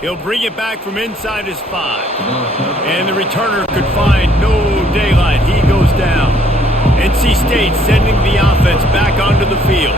He'll bring it back from inside his 5. And the returner could find no daylight. He goes down. NC State sending the offense back onto the field.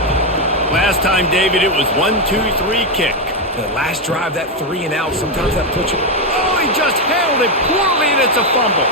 Last time, David, it was 1-2-3 kick. The last drive, that 3 and out, sometimes that puts you... Oh, he just handled it poorly, and it's a fumble.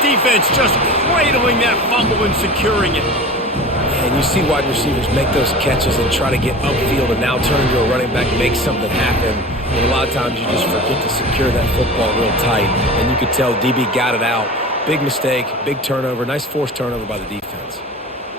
Defense just cradling that fumble and securing it. And you see wide receivers make those catches and try to get upfield and now turn into a running back, make something happen. And a lot of times you just forget to secure that football real tight. And you could tell DB got it out. Big mistake, big turnover, nice forced turnover by the defense.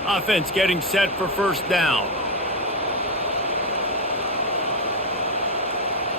Offense getting set for first down.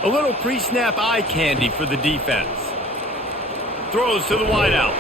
A little pre-snap eye candy for the defense. Throws to the wideout.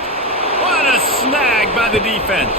What a snag by the defense.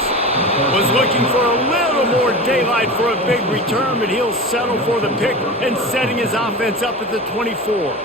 Was looking for a little more daylight for a big return, but he'll settle for the pick and setting his offense up at the 24.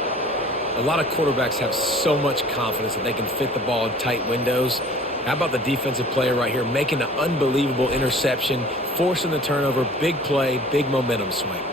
A lot of quarterbacks have so much confidence that they can fit the ball in tight windows. How about the defensive player right here making an unbelievable interception, forcing the turnover, big play, big momentum swing.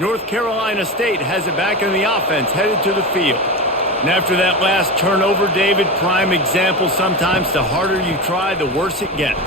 North Carolina State has it back in the offense, headed to the field. And after that last turnover, David, prime example, sometimes the harder you try, the worse it gets.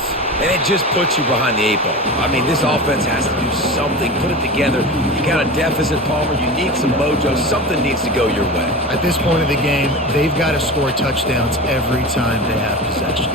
And it just puts you behind the 8 ball. I mean, this offense has to do something, put it together. You got a deficit, Palmer. You need some mojo. Something needs to go your way. At this point of the game, they've got to score touchdowns every time they have possession.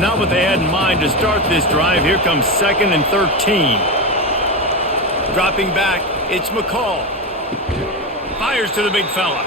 Not what they had in mind to start this drive. Here comes 2nd and 13. Dropping back, it's McCall. Fires to the big fella.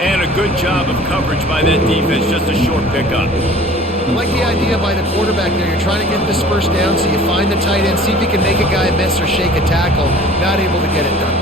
And a good job of coverage by that defense. Just a short pickup. I like the idea by the quarterback there. You're trying to get this first down, so you find the tight end, see if you can make a guy miss or shake a tackle. Not able to get it done.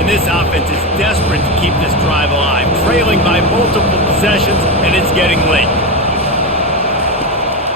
And this offense is desperate to keep this drive alive. Trailing by multiple possessions, and it's getting late.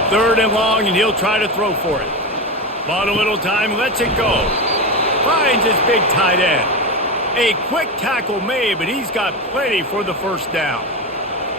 3rd and long, and he'll try to throw for it. Bought a little time, lets it go. Finds his big tight end. A quick tackle made, but he's got plenty for the first down.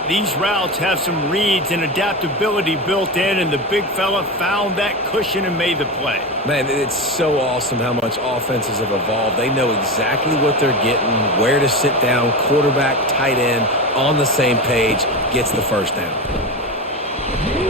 These routes have some reads and adaptability built in, and the big fella found that cushion and made the play. Man, it's so awesome how much offenses have evolved. They know exactly what they're getting, where to sit down, quarterback, tight end, on the same page, gets the first down.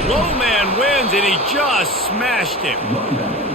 Low man wins, and he just smashed him.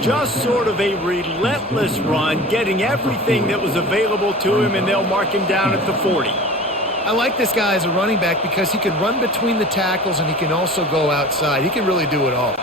Just sort of a relentless run, getting everything that was available to him, and they'll mark him down at the 40. I like this guy as a running back because he can run between the tackles and he can also go outside. He can really do it all.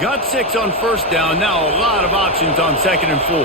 Got 6 on first down. Now a lot of options on 2nd and 4.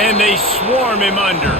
And they swarm him under.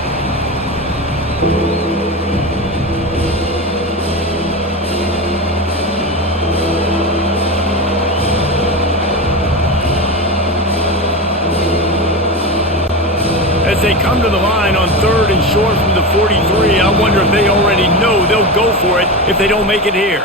As they come to the line on 3rd and short from the 43, I wonder if they already know they'll go for it if they don't make it here.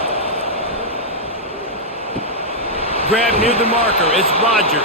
Grab near the marker. It's Rodgers.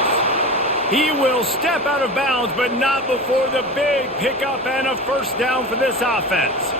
He will step out of bounds, but not before the big pickup and a first down for this offense.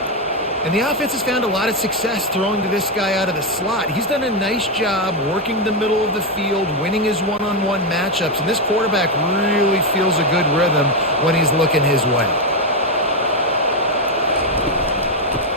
And the offense has found a lot of success throwing to this guy out of the slot. He's done a nice job working the middle of the field, winning his one-on-one matchups, and this quarterback really feels a good rhythm when he's looking his way.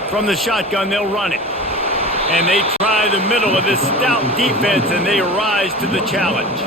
From the shotgun, they'll run it. And they try the middle of this stout defense, and they rise to the challenge.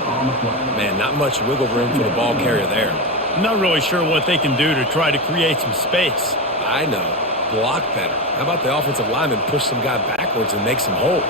Man, not much wiggle room for the ball carrier there. I'm not really sure what they can do to try to create some space. I know. Block better. How about the offensive lineman push some guy backwards and make some holes?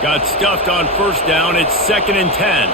Got stuffed on first down. It's 2nd and 10.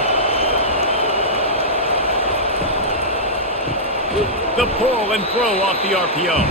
The pull and throw off the RPO.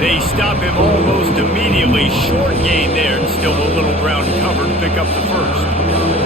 They stop him almost immediately. Short gain there, and still a little ground cover to pick up the first.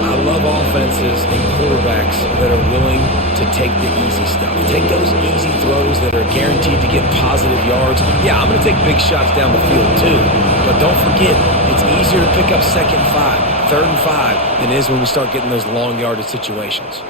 I love offenses and quarterbacks that are willing to take the easy stuff. Take those easy throws that are guaranteed to get positive yards. Yeah, I'm going to take big shots down the field too. But don't forget, it's easier to pick up 2nd and 5, 3rd and 5 than it is when we start getting those long yardage situations.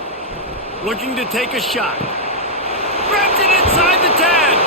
Looking to take a shot. Grabs it inside the 10.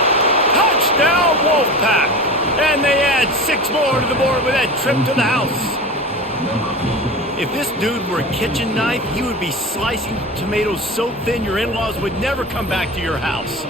Touchdown, Wolfpack. And they add 6 more to the board with that trip to the house. If this dude were a kitchen knife, he would be slicing tomatoes so thin your in-laws would never come back to your house.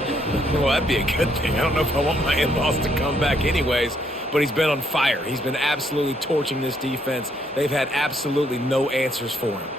Well, that'd be a good thing. I don't know if I want my in-laws to come back anyways, but he's been on fire. He's been absolutely torching this defense. They've had absolutely no answers for him.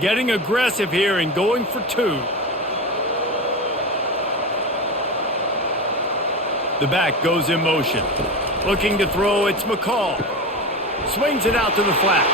Getting aggressive here and going for 2. The back goes in motion. Looking to throw, it's McCall. Swings it out to the flat.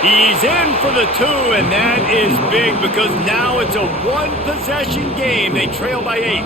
He's in for the 2, and that is big because now it's a 1-possession game. They trail by 8.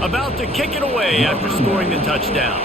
About to kick it away after scoring the touchdown.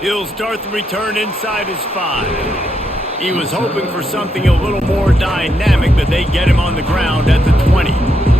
He'll start the return inside his 5. He was hoping for something a little more dynamic, but they get him on the ground at the 20.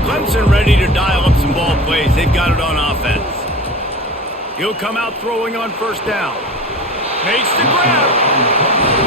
Clemson ready to dial up some ball plays. They've got it on offense. He'll come out throwing on first down. Makes the grab.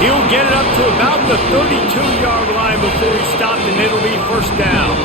He'll get it up to about the 32-yard line before he's stopped, and it'll be first down.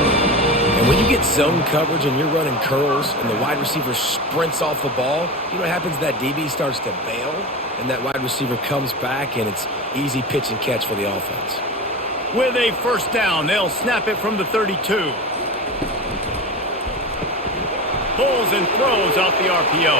And when you get zone coverage and you're running curls and the wide receiver sprints off the ball, you know what happens? That DB starts to bail, and that wide receiver comes back, and it's easy pitch and catch for the offense. With a first down, they'll snap it from the 32. Pulls and throws off the RPO.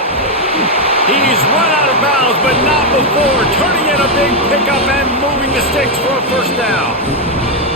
He's run out of bounds, but not before turning in a big pickup and moving the sticks for a first down.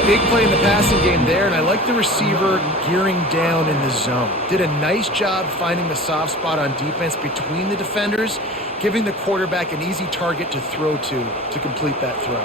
Big play in the passing game there, and I like the receiver gearing down in the zone. Did a nice job finding the soft spot on defense between the defenders, giving the quarterback an easy target to throw to complete that throw.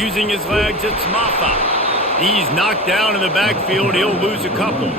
Using his legs, it's Maffa. He's knocked down in the backfield. He'll lose a couple.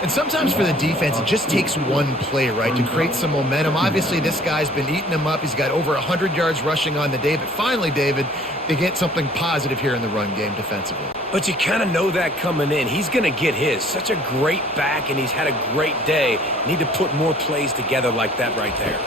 And sometimes for the defense, it just takes one play, right, to create some momentum. Obviously, this guy's been eating them up. He's got over 100 yards rushing on the day. But finally, David, they get something positive here in the run game defensively. But you kind of know that coming in. He's going to get his. Such a great back, and he's had a great day. Need to put more plays together like that right there.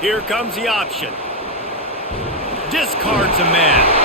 Here comes the option. Discards a man.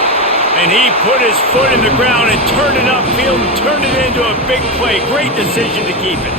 And he put his foot in the ground and turned it upfield and turned it into a big play. Great decision to keep it.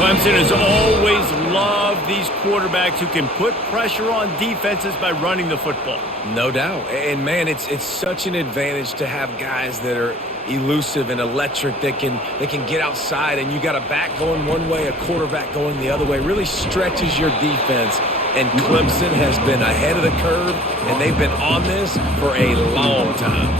Clemson has always loved these quarterbacks who can put pressure on defenses by running the football. No doubt. And, man, it's such an advantage to have guys that are elusive and electric that can get outside, and you got a back going one way, a quarterback going the other way. Really stretches your defense. And Clemson has been ahead of the curve, and they've been on this for a long time.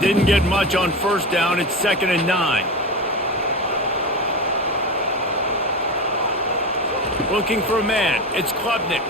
Didn't get much on first down. It's 2nd and 9. Looking for a man. It's Klubnik.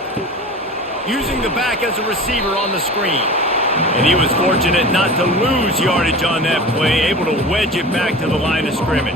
Using the back as a receiver on the screen. And he was fortunate not to lose yardage on that play, able to wedge it back to the line of scrimmage.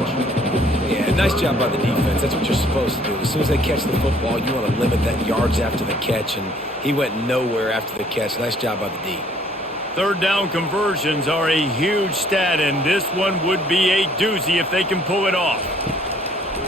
Yeah, nice job by the defense. That's what you're supposed to do. As soon as they catch the football, you want to limit that yards after the catch, and he went nowhere after the catch. Nice job by the D. Third down conversions are a huge stat, and this one would be a doozy if they can pull it off.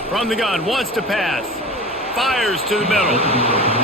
From the gun, wants to pass. Fires to the middle.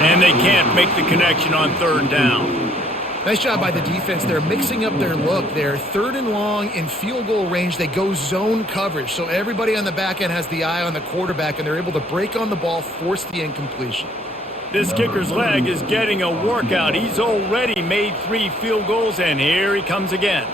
And they can't make the connection on third down. Nice job by the defense. They're mixing up their look. They're third and long in field goal range. They go zone coverage. So everybody on the back end has the eye on the quarterback, and they're able to break on the ball, force the incompletion. This kicker's leg is getting a workout. He's already made 3 field goals, and here he comes again.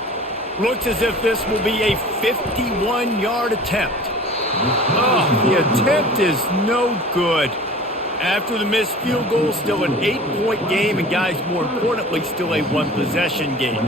Looks as if this will be a 51-yard attempt. Oh, the attempt is no good. After the missed field goal, still an 8-point game, and guys, more importantly, still a 1-possession game.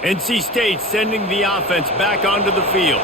NC State sending the offense back onto the field.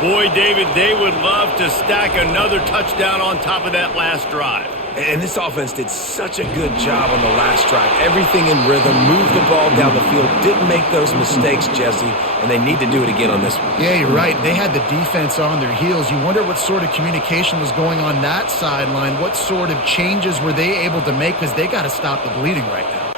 Boy, David, they would love to stack another touchdown on top of that last drive. And this offense did such a good job on the last drive. Everything in rhythm, moved the ball down the field, didn't make those mistakes, Jesse, and they need to do it again on this one. Yeah, you're right. They had the defense on their heels. You wonder what sort of communication was going on that sideline. What sort of changes were they able to make, because they got to stop the bleeding right now.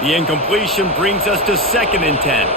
The incompletion brings us to 2nd and 10.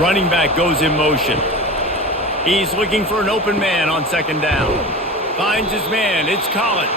Running back goes in motion. He's looking for an open man on 2nd down. Finds his man. It's Collins.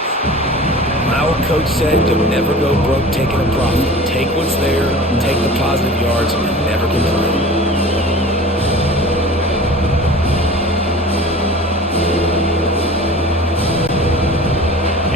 My old coach said, don't never go broke taking a profit. Take what's there, take the positive yards, and never complain.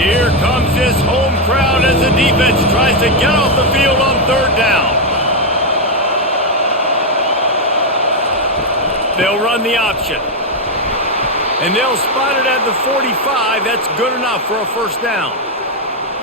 Here comes this home crowd as the defense tries to get off the field on 3rd down. They'll run the option. And they'll spot it at the 45. That's good enough for a 1st down.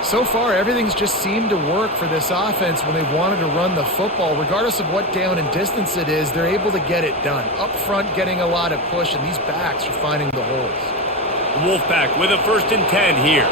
So far, everything's just seemed to work for this offense when they've wanted to run the football. Regardless of what down and distance it is, they're able to get it done. Up front, getting a lot of push, and these backs are finding the holes. The Wolfpack with a 1st and 10 here.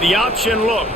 The option look.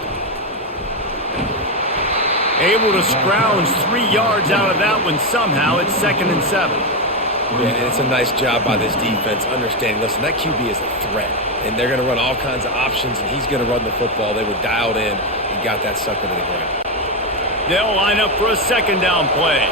Able to scrounge 3 yards out of that one somehow. It's 2nd and 7. Yeah, and it's a nice job by this defense understanding, listen, that QB is a threat, and they're going to run all kinds of options, and he's going to run the football. They were dialed in and got that sucker to the ground. They'll line up for a 2nd down play.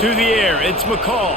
To the air, it's McCall.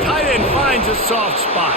Tight end finds a soft spot.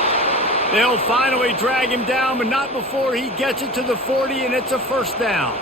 They'll finally drag him down, but not before he gets it to the 40, and it's a 1st down.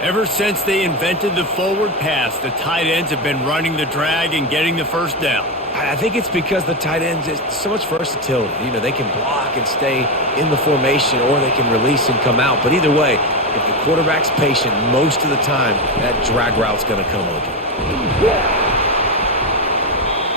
Ever since they invented the forward pass, the tight ends have been running the drag and getting the 1st down. I think it's because the tight ends is so much versatility. You know, they can block and stay in the formation, or they can release and come out. But either way, if the quarterback's patient, most of the time, that drag route's going to come open.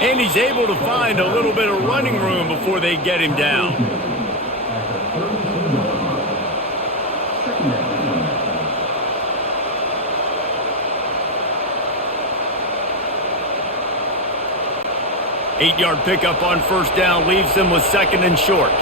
And he's able to find a little bit of running room before they get him down. Eight-yard pickup on 1st down leaves them with 2nd and short.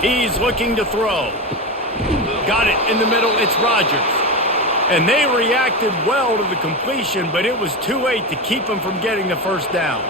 He's looking to throw. Got it in the middle. It's Rodgers. And they reacted well to the completion, but it was too late to keep them from getting the 1st down.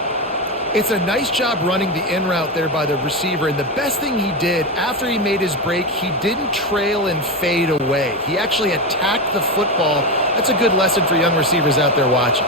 It's a nice job running the in route there by the receiver, and the best thing he did after he made his break, he didn't trail and fade away. He actually attacked the football. That's a good lesson for young receivers out there watching.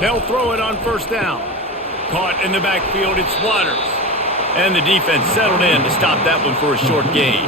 They'll throw it on 1st down. Caught in the backfield, it's Waters. And the defense settled in to stop that one for a short gain.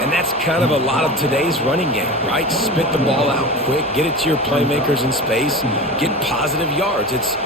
And that's kind of a lot of today's running game, right? Spit the ball out quick, get it to your playmakers in space, get positive yards. It's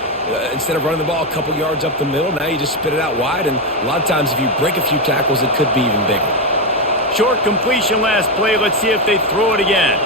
Instead of running the ball a couple yards up the middle, now you just spit it out wide, and a lot of times if you break a few tackles, it could be even bigger. Short completion last play. Let's see if they throw it again.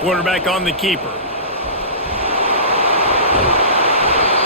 Quarterback on the keeper.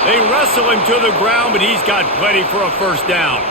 They wrestle him to the ground, but he's got plenty for a first down.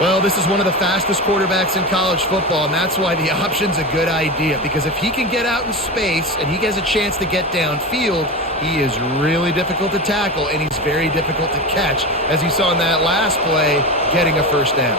Well, this is one of the fastest quarterbacks in college football, and that's why the option's a good idea, because if he can get out in space and he has a chance to get downfield, he is really difficult to tackle, and he's very difficult to catch, as you saw in that last play, getting a first down.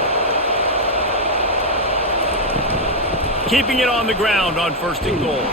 Keeping it on the ground on 1st and goal.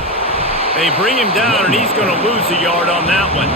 They bring him down, and he's going to lose a yard on that one.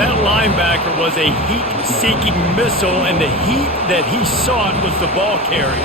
That linebacker was a heat-seeking missile, and the heat that he sought was the ball carrier.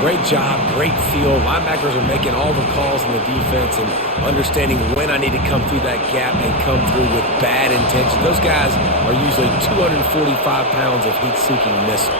Great job, great feel. Linebackers are making all the calls in the defense and understanding when I need to come through that gap and come through with bad intention. Those guys are usually 245 pounds of heat-seeking missile.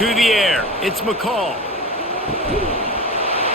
To the air, it's McCall.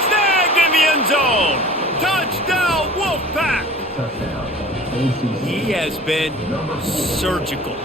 Snagged in the end zone. Touchdown, Wolfpack! He has been surgical.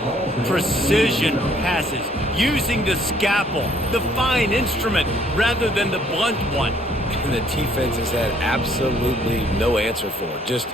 Precision passes, using the scalpel, the fine instrument, rather than the blunt one. And the defense has had absolutely no answer for it. Just,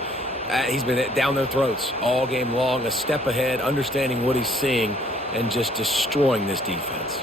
he's been down their throats all game long, a step ahead, understanding what he's seeing, and just destroying this defense.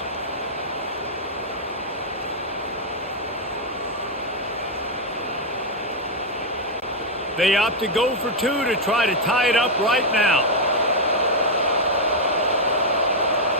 They opt to go for 2 to try to tie it up right now.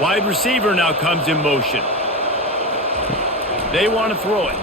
Wide receiver now comes in motion. They want to throw it.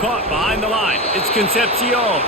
Caught behind the line. It's Concepcion.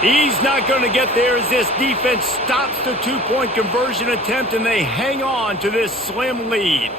He's not going to get there as this defense stops the 2-point conversion attempt, and they hang on to this slim lead.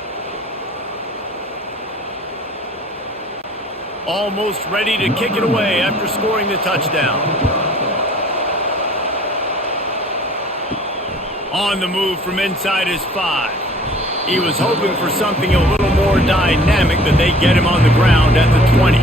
Almost ready to kick it away after scoring the touchdown. On the move from inside his 5. He was hoping for something a little more dynamic, but they get him on the ground at the 20.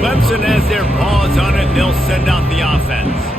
Clemson has their paws on it. They'll send out the offense.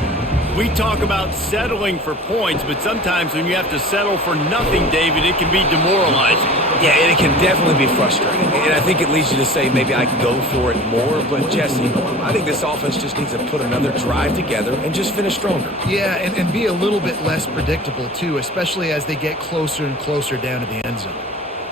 We talk about settling for points, but sometimes when you have to settle for nothing, David, it can be demoralizing. Yeah, and it can definitely be frustrating. And I think it leads you to say maybe I can go for it more. But, Jesse, I think this offense just needs to put another drive together and just finish stronger. Yeah, and be a little bit less predictable, too, especially as they get closer and closer down to the end zone.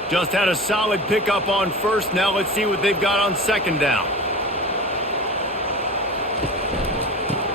Just had a solid pickup on 1st. Now let's see what they've got on 2nd down.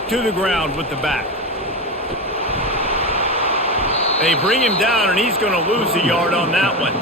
To the ground with the back. They bring him down, and he's going to lose a yard on that one.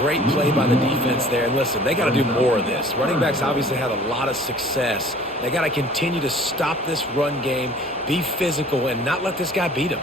Great play by the defense there. And listen, they got to do more of this. Running backs obviously had a lot of success. They got to continue to stop this run game, be physical, and not let this guy beat them.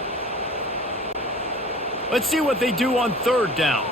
Let's see what they do on 3rd down.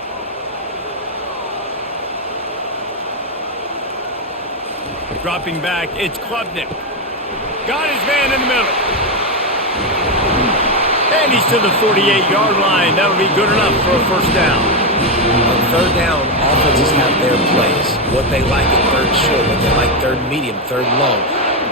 Dropping back, it's Klubnik. Got his man in the middle. And he's to the 48-yard line. That'll be good enough for a first down. On 3rd down, offenses have their plays. What they like at 3rd short, what they like 3rd medium, 3rd long.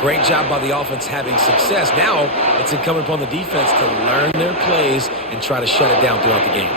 Great job by the offense having success. Now it's incumbent upon the defense to learn their plays and try to shut it down throughout the game.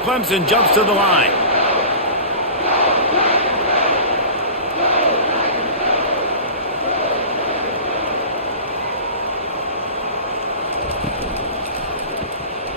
Clemson jumps to the line.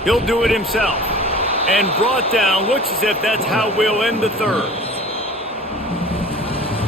He'll do it himself. And brought down. Looks as if that's how we'll end the 3rd.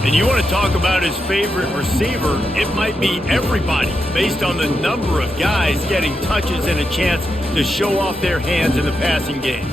And you want to talk about his favorite receiver, it might be everybody based on the number of guys getting touches and a chance to show off their hands in the passing game.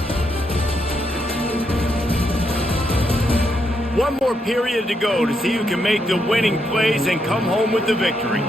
One more period to go to see who can make the winning plays and come home with the victory.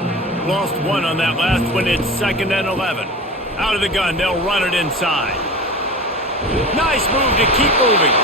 Lost one on that last one. It's 2nd and 11. Out of the gun, they'll run it inside. Nice move to keep moving.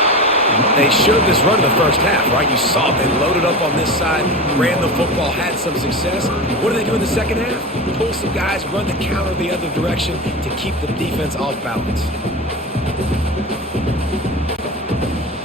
They showed this run in the first half, right? You saw it. They loaded up on this side, ran the football, had some success. What do they do in the second half? Pull some guys, run the counter the other direction to keep the defense off balance.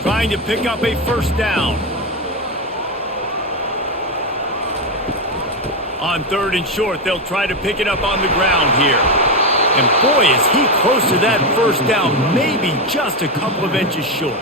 Trying to pick up a first down. On 3rd and short, they'll try to pick it up on the ground here. And boy, is he close to that first down, maybe just a couple of inches short.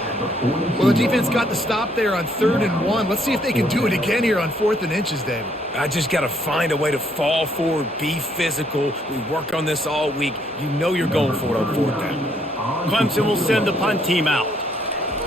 Well, the defense got the stop there on 3rd and 1. Let's see if they can do it again here on 4th and inches, David. I just got to find a way to fall forward, be physical. We work on this all week. You know you're going for it on 4th down. Clemson will send the punt team out.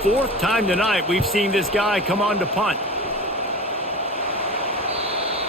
4th time tonight we've seen this guy come on to punt.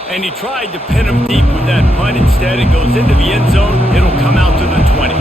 And he tried to pin him deep with that punt. Instead, it goes into the end zone. It'll come out to the 20.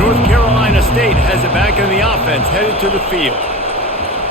North Carolina State has it back in the offense, headed to the field.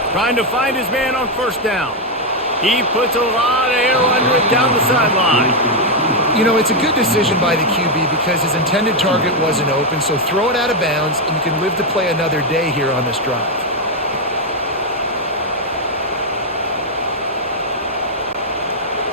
Trying to find his man on 1st down. He puts a lot of air under it down the sideline. You know, it's a good decision by the QB because his intended target wasn't open, so throw it out of bounds, and you can live to play another day here on this drive.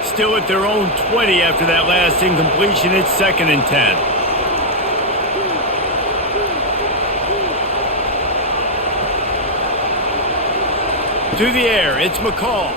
Still at their own 20 after that last incompletion. It's 2nd and 10. To the air, it's McCall.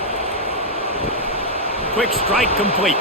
Quick strike complete.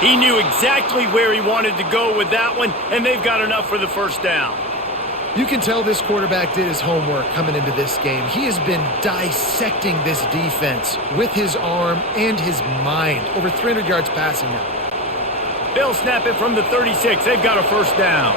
He knew exactly where he wanted to go with that one, and they've got enough for the 1st down. You can tell this quarterback did his homework coming into this game. He has been dissecting this defense with his arm and his mind. Over 300 yards passing now. They'll snap it from the 36. They've got a 1st down.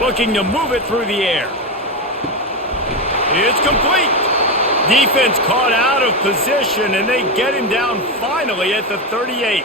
Looking to move it through the air. It's complete. Defense caught out of position, and they get him down finally at the 38.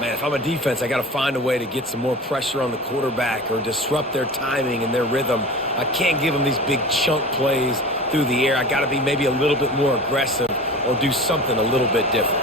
Man, if I'm a defense, I got to find a way to get some more pressure on the quarterback or disrupt their timing and their rhythm. I can't give them these big chunk plays through the air. I got to be maybe a little bit more aggressive or do something a little bit different.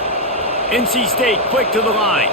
NC State quick to the line.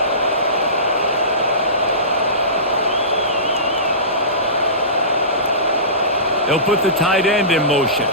They'll put the tight end in motion.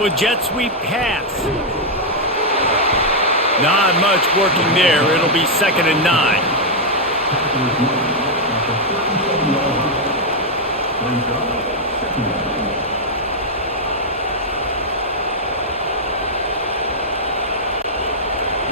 With jet sweep pass. Not much working there. It'll be 2nd and 9.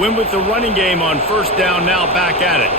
Win with the running game on 1st down, now back at it.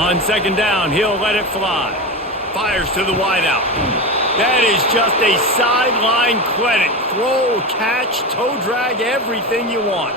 On 2nd down, he'll let it fly. Fires to the wideout. That is just a sideline credit. Throw, catch, toe drag, everything you want.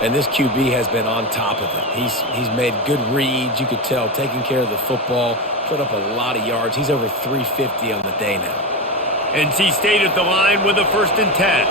And this QB has been on top of it. He's made good reads, you could tell, taking care of the football, put up a lot of yards. He's over 350 on the day now. NC State at the line with a 1st and 10.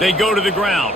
They go to the ground.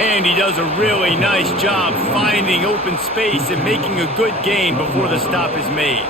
And he does a really nice job finding open space and making a good gain before the stop is made.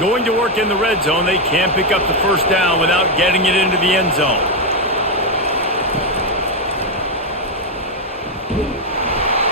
Going to work in the red zone. They can't pick up the 1st down without getting it into the end zone.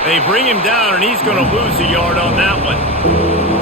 They bring him down, and he's going to lose a yard on that one.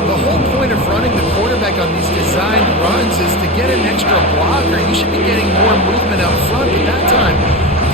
The whole point of running the quarterback on these designed runs is to get an extra blocker. You should be getting more movement up front, but that time,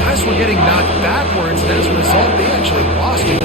guys were getting knocked backwards, and as a result, they actually lost it.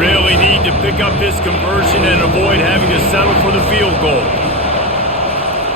Really need to pick up this conversion and avoid having to settle for the field goal.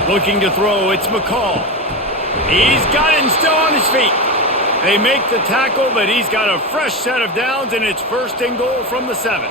Looking to throw, it's McCall. He's got it and still on his feet. They make the tackle, but he's got a fresh set of downs, and it's 1st and goal from the 7.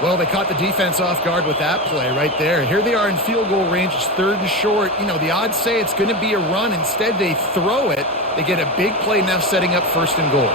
Well, they caught the defense off guard with that play right there. Here they are in field goal range. It's 3rd and short. You know, the odds say it's going to be a run. Instead, they throw it. They get a big play now setting up 1st and goal.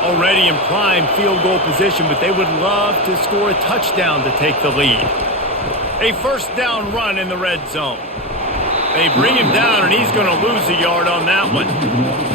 Already in prime field goal position, but they would love to score a touchdown to take the lead. A 1st down run in the red zone. They bring him down, and he's going to lose a yard on that one.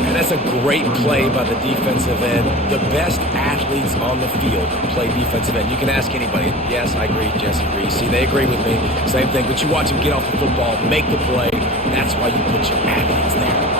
And that's a great play by the defensive end. The best athletes on the field play defensive end. You can ask anybody. Yes, I agree. Jesse agrees. See, they agree with me. Same thing. But you watch them get off the football, make the play. That's why you put your athletes there.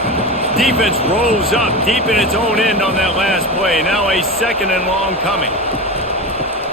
Defense rolls up deep in its own end on that last play. Now a 2nd and long coming.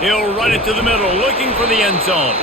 He'll run it to the middle, looking for the end zone.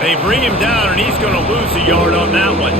They bring him down, and he's going to lose a yard on that one.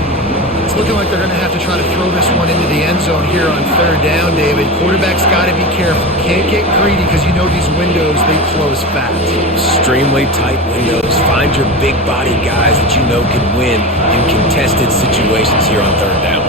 It's looking like they're going to have to try to throw this one into the end zone here on third down, David. Quarterback's got to be careful. Can't get greedy because you know these windows, they close fast. Extremely tight windows. Find your big body guys that you know can win in contested situations here on third down.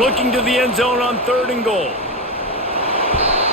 Looking to the end zone on 3rd and goal.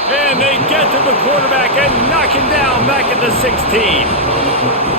And they get to the quarterback and knock him down back at the 16.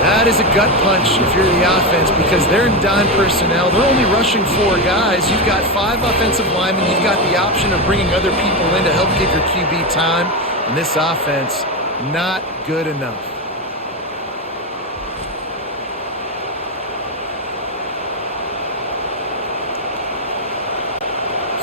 That is a gut punch if you're the offense because they're in dime personnel. They're only rushing 4 guys. You've got 5 offensive linemen. You've got the option of bringing other people in to help give your QB time. And this offense, not good enough.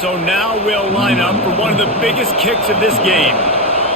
So now we'll line up for one of the biggest kicks of this game.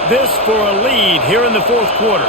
This for a lead here in the 4th quarter.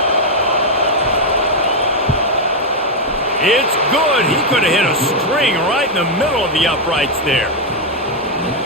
It's good. He could have hit a string right in the middle of the uprights there.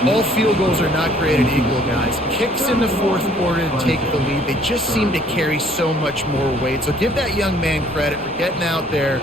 All field goals are not created equal, guys. Kicks in the 4th quarter to take the lead. They just seem to carry so much more weight. So give that young man credit for getting out there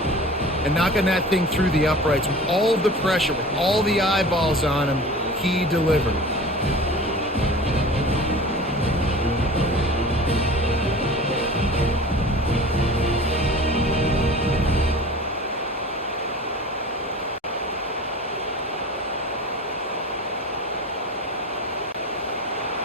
and knocking that thing through the uprights with all of the pressure, with all the eyeballs on him. He delivered.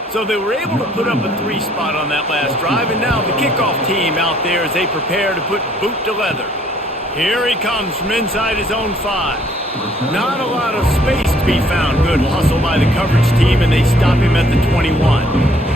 So they were able to put up a 3 spot on that last drive, and now the kickoff team out there as they prepare to put boot to leather. Here he comes from inside his own 5. Not a lot of space to be found. Good hustle by the coverage team, and they stop him at the 21.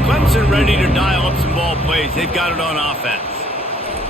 Clemson ready to dial up some ball plays. They've got it on offense.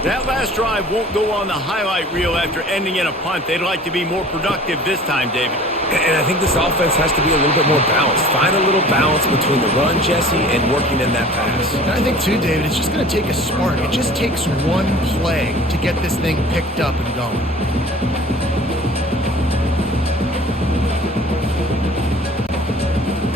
That last drive won't go on the highlight reel after ending in a punt. They'd like to be more productive this time, David. And I think this offense has to be a little bit more balanced. Find a little balance between the run, Jesse, and working in that pass. And I think, too, David, it's just going to take a spark. It just takes one play to get this thing picked up and going.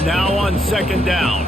Now on 2nd down.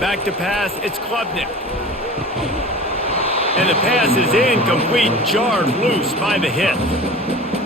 Back to pass, it's Klubnik. And the pass is incomplete, jarred loose by the hit.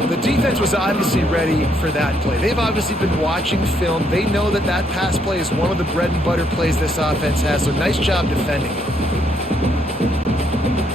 The defense was obviously ready for that play. They've obviously been watching film. They know that that pass play is one of the bread and butter plays this offense has, so nice job defending.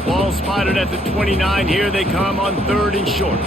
Ball spotted at the 29. Here they come on 3rd and short.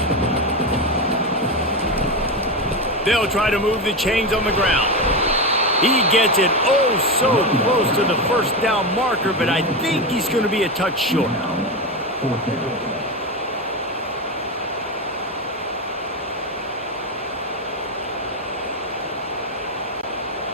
They'll try to move the chains on the ground. He gets it oh so close to the 1st down marker, but I think he's going to be a touch short.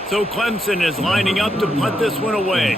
So Clemson is lining up to punt this one away.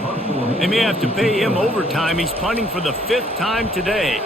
They may have to pay him overtime. He's punting for the 5th time today.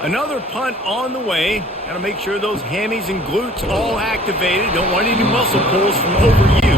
Another punt on the way. Got to make sure those hammies and glutes all activated. Don't want any muscle pulls from overuse.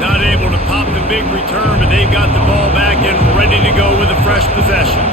Not able to pop the big return, but they've got the ball back and ready to go with a fresh possession.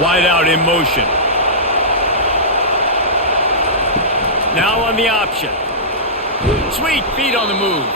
Wide out in motion. Now on the option. Sweet feet on the move.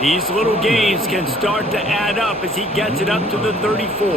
These little gains can start to add up as he gets it up to the 34.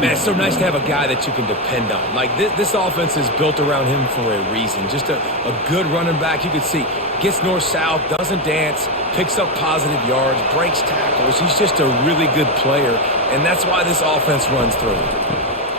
Man, it's so nice to have a guy that you can depend on. Like, this offense is built around him for a reason. Just a good running back. You can see, gets north-south, doesn't dance, picks up positive yards, breaks tackles. He's just a really good player, and that's why this offense runs through.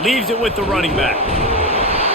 Leaves it with the running back.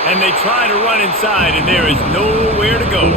And they try to run inside, and there is nowhere to go.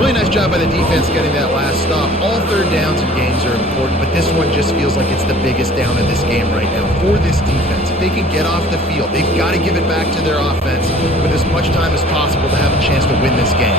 Really nice job by the defense getting that last stop. All 3rd downs in games are important, but this one just feels like it's the biggest down in this game right now for this defense. If they can get off the field, they've got to give it back to their offense with as much time as possible to have a chance to win this game.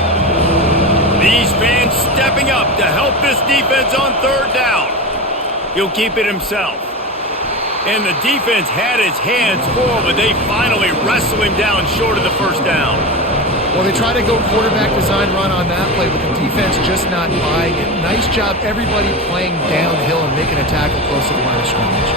These fans stepping up to help this defense on 3rd down. He'll keep it himself. And the defense had his hands full, but they finally wrestle him down short of the 1st down. Well, they try to go quarterback design run on that play, but the defense just not buying it. Nice job, everybody playing downhill and making a tackle close to the line of scrimmage.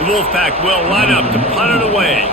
The Wolfpack will line up to punt it away.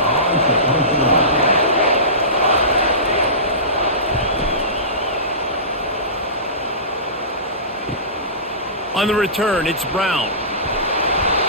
On the return, it's Brown.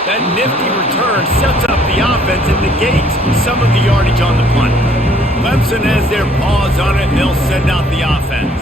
That nifty return sets up the the offense and negates some of the yardage on the punt. Clemson has their paws on it, and they'll send out the offense.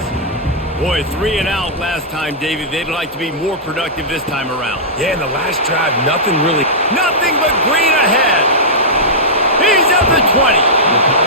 Boy, 3 and out last time, David. They'd like to be more productive this time around. Yeah, in the last drive, nothing really. Nothing but green ahead. He's at the 20.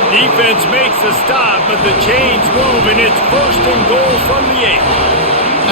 Defense makes the stop, but the chains move, and it's 1st and goal from the 8.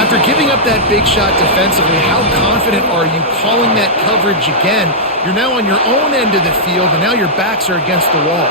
After giving up that big shot defensively, how confident are you calling that coverage again? You're now on your own end of the field, and now your backs are against the wall.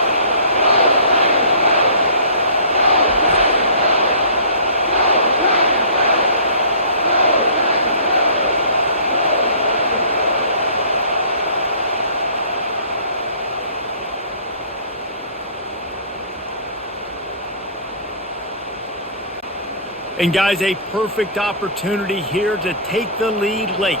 And guys, a perfect opportunity here to take the lead late.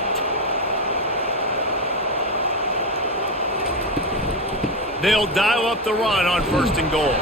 They'll dial up the run on 1st and goal.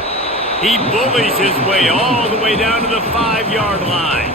He bullies his way all the way down to the 5-yard line.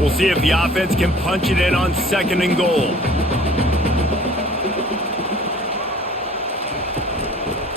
We'll see if the offense can punch it in on 2nd and goal.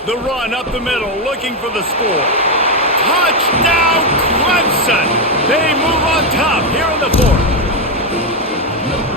The run up the middle, looking for the score. Touchdown, Clemson! They move on top here in the 4th.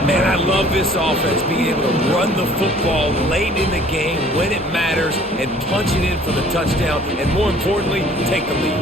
Man, I love this offense, being able to run the football late in the game when it matters and punch it in for the touchdown, and more importantly, take the lead.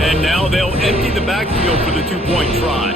And now they'll empty the backfield for the 2-point try.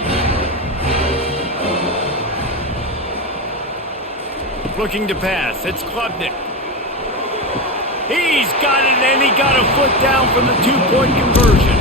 Looking to pass, it's Klubnik. He's got it, and he got a foot down from the 2-point conversion.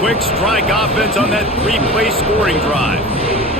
Quick strike offense on that 3-play scoring drive.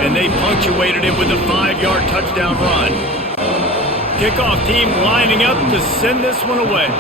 And they punctuated it with a 5-yard touchdown run. Kickoff team lining up to send this one away.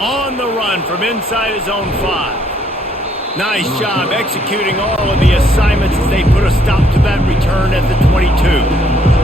On the run from inside his own 5. Nice job executing all of the assignments as they put a stop to that return at the 22.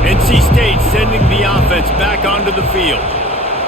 NC State sending the offense back onto the field.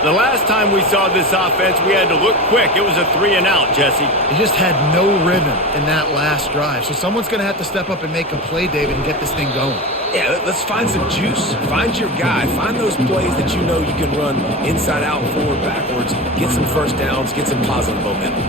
The last time we saw this offense, we had to look quick. It was a 3 and out, Jesse. They just had no rhythm in that last drive. So someone's going to have to step up and make a play, David, and get this thing going. Yeah, let's find some juice. Find your guy. Find those plays that you know you can run inside out, forward, backwards. Get some first downs. Get some positive momentum.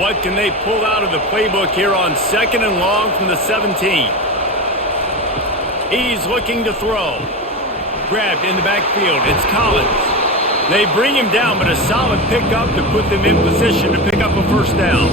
What can they pull out of the playbook here on 2nd and long from the 17? He's looking to throw. Grabbed in the backfield. It's Collins. They bring him down, but a solid pickup to put them in position to pick up a 1st down.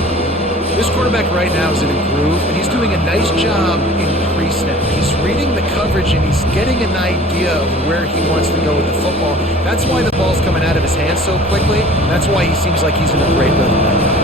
This quarterback right now is in a groove, and he's doing a nice job in pre-snap. He's reading the coverage, and he's getting an idea of where he wants to go with the football. That's why the ball's coming out of his hands so quickly. That's why he seems like he's in a great rhythm right now.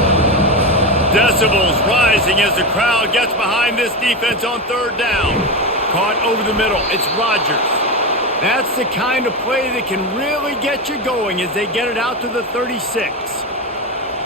Decibels rising as the crowd gets behind this defense on 3rd down. Caught over the middle. It's Rodgers. That's the kind of play that can really get you going as they get it out to the 36.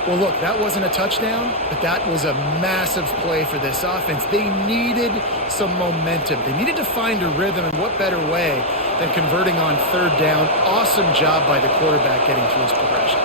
Well, look, that wasn't a touchdown, but that was a massive play for this offense. They needed some momentum. They needed to find a rhythm, and what better way than converting on 3rd down. Awesome job by the quarterback getting through his progression.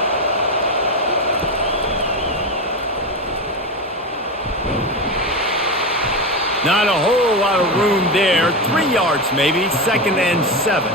Not a whole lot of room there. 3 yards maybe, 2nd and 7.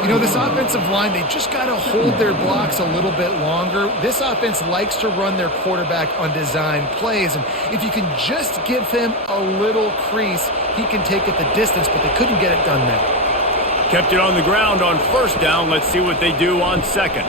You know, this offensive line, they just got to hold their blocks a little bit longer. This offense likes to run their quarterback on design plays, and if you can just give him a little crease, he can take it the distance, but they couldn't get it done now. Kept it on the ground on 1st down. Let's see what they do on 2nd.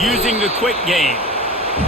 Using the quick game.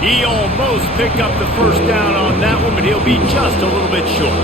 He almost picked up the first down on that one, but he'll be just a little bit short.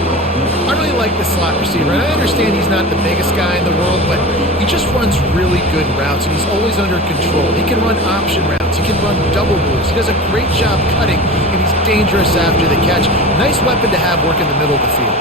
I really like the slot receiver, and I understand he's not the biggest guy in the world, but he just runs really good routes, and he's always under control. He can run option routes. He can run double moves. He does a great job cutting, and he's dangerous after the catch. Nice weapon to have work in the middle of the field.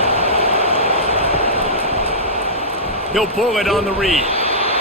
He'll pull it on the read.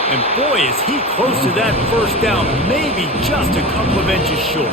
And boy, is he close to that first down, maybe just a couple of inches short.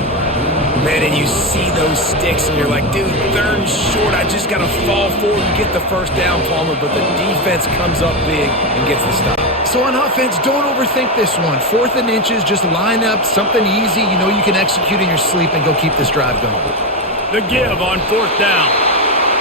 Man, and you see those sticks, and you're like, dude, third and short. I just got to fall forward and get the first down, Palmer. But the defense comes up big and gets the stop. So on offense, don't overthink this one. 4th and inches, just line up something easy. You know you can execute in your sleep and go keep this drive going. The give on 4th down.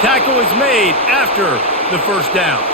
Tackle is made after the first down.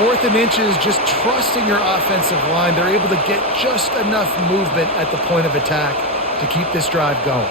4th and inches, just trusting your offensive line. They're able to get just enough movement at the point of attack to keep this drive going.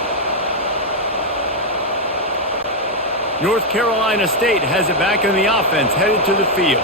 North Carolina State has it back in the offense, headed to the field.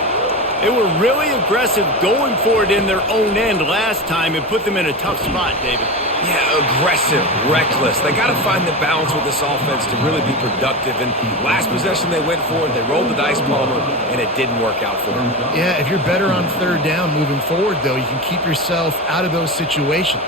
They were really aggressive going for it in their own end last time and put them in a tough spot, David. Yeah, aggressive, reckless. They got to find the balance with this offense to really be productive. And last possession they went for it, they rolled the dice, Palmer, and it didn't work out for them. Yeah, if you're better on 3rd down moving forward, though, you can keep yourself out of those situations.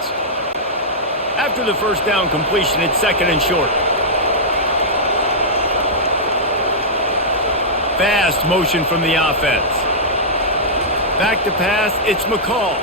After the first down completion, it's 2nd and short. Fast motion from the offense. Back to pass, it's McCall.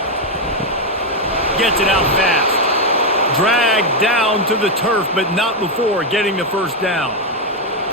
Gets it out fast. Dragged down to the turf, but not before getting the first down.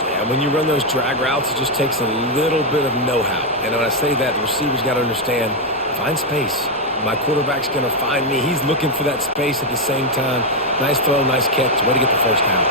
Yeah, when you run those drag routes, it just takes a little bit of know-how. And when I say that, the receiver's got to understand, find space. My quarterback's going to find me. He's looking for that space at the same time. Nice throw, nice catch. Way to get the first down.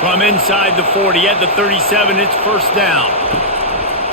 From inside the 40 at the 37, it's first down.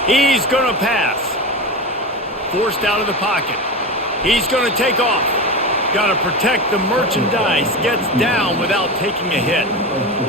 He's going to pass. Forced out of the pocket. He's going to take off. Got to protect the merchandise. Gets down without taking a hit.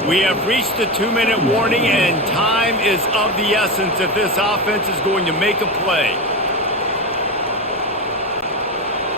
We have reached the 2-minute warning, and time is of the essence if this offense is going to make a play.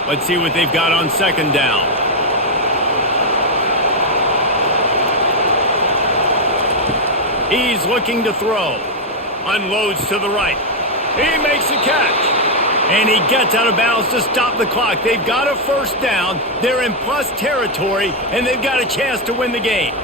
Let's see what they've got on 2nd down. He's looking to throw. Unloads to the right. He makes a catch. And he gets out of bounds to stop the clock. They've got a first down. They're in plus territory, and they've got a chance to win the game.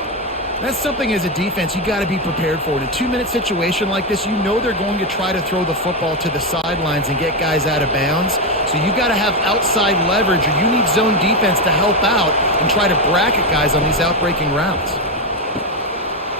That's something as a defense you got to be prepared for. In a 2-minute situation like this, you know they're going to try to throw the football to the sidelines and get guys out of bounds. So you got to have outside leverage, or you need zone defense to help out and try to bracket guys on these outbreaking routes.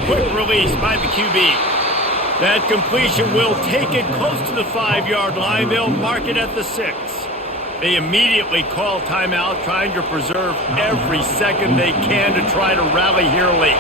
Quick release by the QB. That completion will take it close to the 5-yard line. They'll mark it at the 6. They immediately call timeout, trying to preserve every second they can to try to rally here late.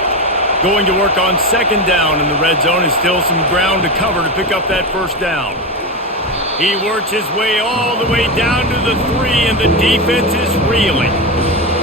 Going to work on 2nd down in the red zone, is still some ground to cover to pick up that first down. He works his way all the way down to the 3, and the defense is reeling.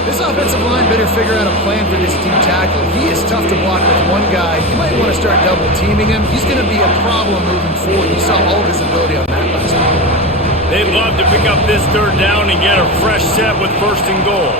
This offensive line better figure out a plan for this deep tackle. He is tough to block with one guy. You might want to start double teaming him. He's going to be a problem moving forward. You saw all of his ability on that last one. They'd love to pick up this 3rd down and get a fresh set with 1st and goal.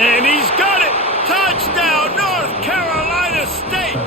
And he's got it! Touchdown, North Carolina State!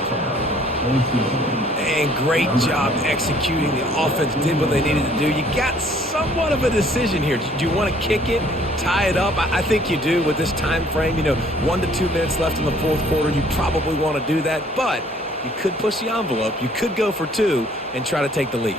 And great job executing. The offense did what they needed to do. You got somewhat of a decision here. Do you want to kick it, tie it up? I think you do with this time frame. 1 to 2 minutes left in the 4th quarter. You probably want to do that, but you could push the envelope. You could go for 2 and try to take the lead.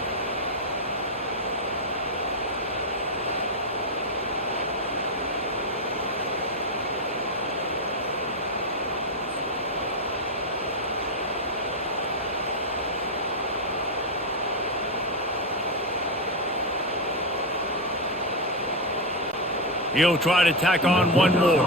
He'll try to tack on one more.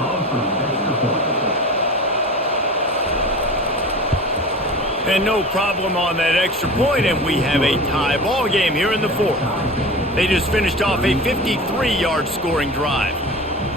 And no problem on that extra point, and we have a tie ball game here in the 4th. They just finished off a 53-yard scoring drive,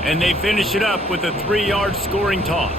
and they finish it up with a 3-yard scoring toss.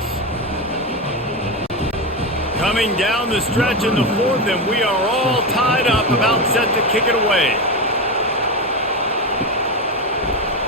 Coming down the stretch in the 4th, and we are all tied up, about set to kick it away.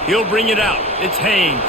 He'll bring it out. It's Haynes.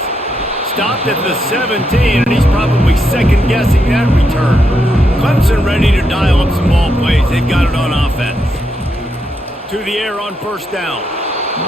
stopped at the 17, and he's probably second-guessing that return. Clemson ready to dial up some ball plays. They've got it on offense. To the air on first down.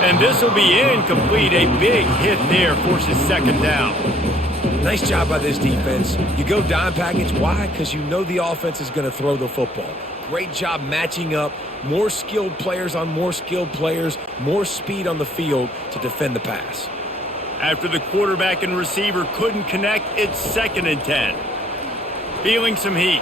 And this will be incomplete. A big hit there forces second down. Nice job by this defense. You go dime package. Why? Because you know the offense is going to throw the football. Great job matching up. More skilled players on more skilled players. More speed on the field to defend the pass. After the quarterback and receiver couldn't connect, it's 2nd and 10. Feeling some heat.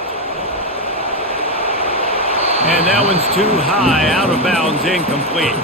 And that one's too high, out of bounds, incomplete.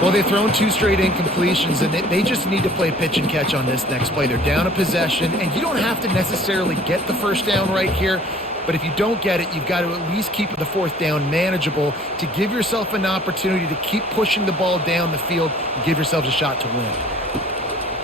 Well, they've thrown 2 straight incompletions, and they just need to play pitch and catch on this next play. They're down a possession, and you don't have to necessarily get the first down right here, but if you don't get it, you've got to at least keep the 4th down manageable to give yourself an opportunity to keep pushing the ball down the field and give yourselves a shot to win.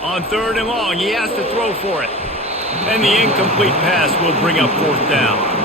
On 3rd and long, he has to throw for it. And the incomplete pass will bring up 4th down.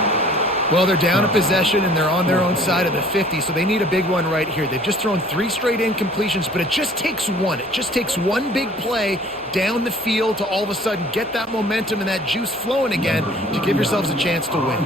Well, they're down a possession, and they're on their own side of the 50, so they need a big one right here. They've just thrown 3 straight incompletions, but it just takes one. It just takes one big play down the field to all of a sudden get that momentum and that juice flowing again to give yourselves a chance to win.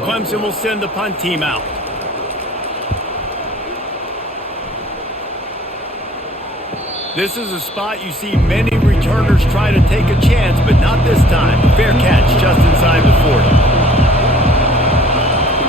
Clemson will send the punt team out. This is a spot you see many returners try to take a chance, but not this time. Fair catch just inside the 40.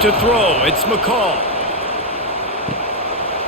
To throw, it's McCall.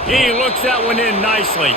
He looks that one in nicely.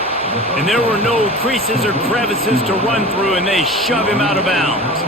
And there were no creases or crevices to run through, and they shove him out of bounds.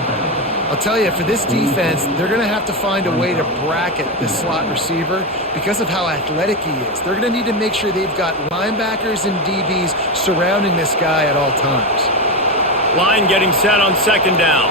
I'll tell you, for this defense, they're going to have to find a way to bracket this slot receiver because of how athletic he is. They're going to need to make sure they've got linebackers and DBs surrounding this guy at all times. Line getting set on 2nd down.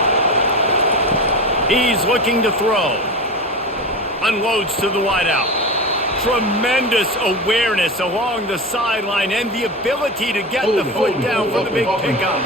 He's looking to throw. Unloads to the wideout. Tremendous awareness along the sideline and the ability to get the foot down for the big pickup.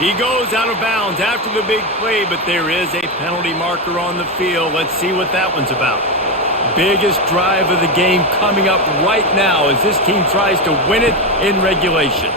He goes out of bounds after the big play, but there is a penalty marker on the field. Let's see what that one's about. Biggest drive of the game coming up right now as this team tries to win it in regulation.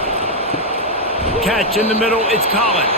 Catch in the middle, it's Collins.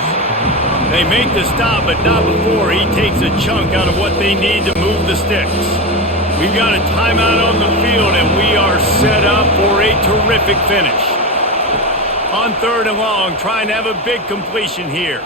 They make the stop, but not before he takes a chunk out of what they need to move the sticks. We've got a timeout on the field, and we are set up for a terrific finish. On 3rd and long, trying to have a big completion here.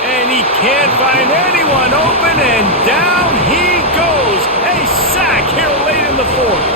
And he can't find anyone open, and down he goes. A sack here late in the 4th.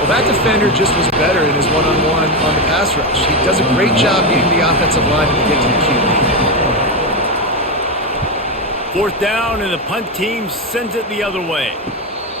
Well, that defender just was better in his one-on-one on the pass rush. He does a great job beating the offensive lineman to get to the QB. 4th down, and the punt team sends it the other way.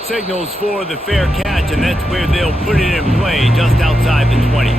Signals for the fair catch, and that's where they'll put it in play, just outside the 20.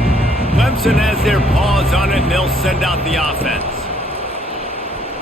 Clemson has their paws on it, and they'll send out the offense.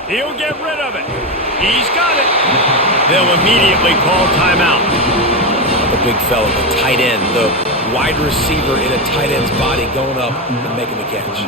He'll get rid of it. He's got it. They'll immediately call timeout. The big fella, the tight end, the wide receiver in a tight end's body going up and making the catch.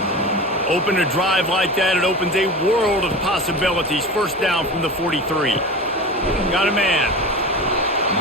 Open a drive like that, it opens a world of possibilities. 1st down from the 43. Got a man.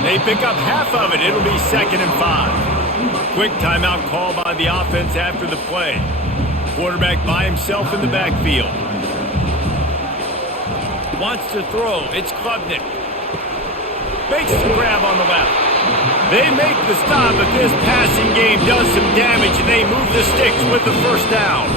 They pick up half of it. It'll be 2nd and 5. Quick timeout call by the offense after the play. Quarterback by himself in the backfield. Wants to throw. It's Klubnik. Makes the grab on the left. They make the stop, but this passing game does some damage, and they move the sticks with the 1st down.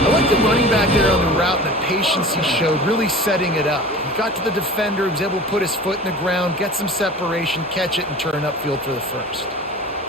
I like the running back there on the route and the patience he showed, really setting it up. He got to the defender, he was able to put his foot in the ground, get some separation, catch it, and turn upfield for the 1st.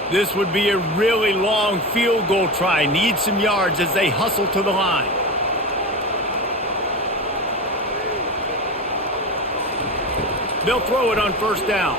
This would be a really long field goal try. Need some yards as they hustle to the line. They'll throw it on 1st down.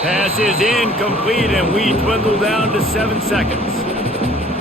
Pass is incomplete, and we dwindle down to 7 seconds.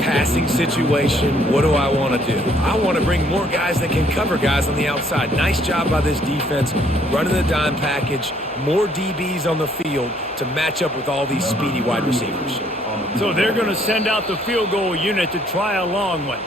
Passing situation, what do I want to do? I want to bring more guys that can cover guys on the outside. Nice job by this defense, running the dime package, more DBs on the field to match up with all these speedy wide receivers. So they're going to send out the field goal unit to try a long one.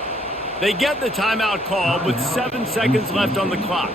They get the timeout call with 7 seconds left on the clock.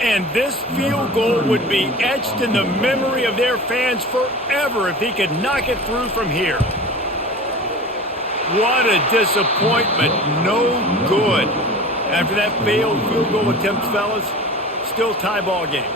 And this field goal would be etched in the memory of their fans forever if he could knock it through from here. What a disappointment. No good. After that failed field goal attempt, fellas, still tie ball game.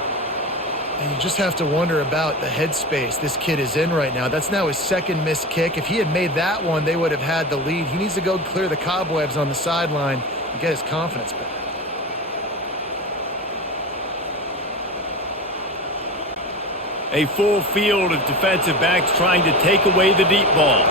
And you just have to wonder about the headspace this kid is in right now. That's now his second missed kick. If he had made that one, they would have had the lead. He needs to go clear the cobwebs on the sideline and get his confidence back. A full field of defensive backs trying to take away the deep ball.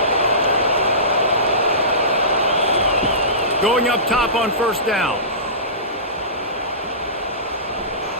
Going up top on first down.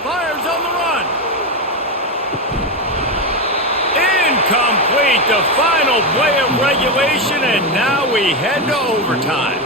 Fires on the run. Incomplete. The final play of regulation, and now we head to overtime.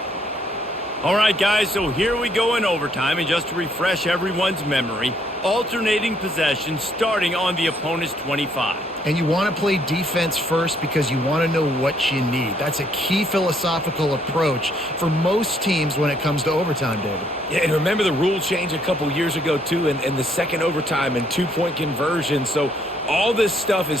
All right, guys, so here we go in overtime, and just to refresh everyone's memory, alternating possession starting on the opponent's 25. And you want to play defense first because you want to know what you need. That's a key philosophical approach for most teams when it comes to overtime, David. Yeah, and remember the rule change a couple years ago, too, and the second overtime and two-point conversion. So all this stuff is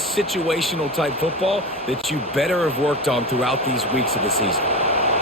situational-type football that you better have worked on throughout these weeks of the season.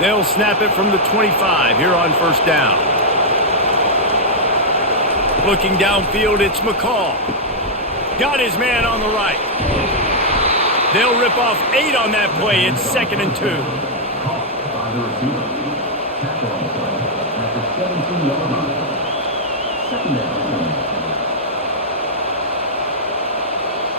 They'll snap it from the 25 here on first down. Looking downfield, it's McCall. Got his man on the right. They'll rip off 8 on that play. It's 2nd and 2. By the receiver. Tackle on the play at the 17-yard line. 2nd and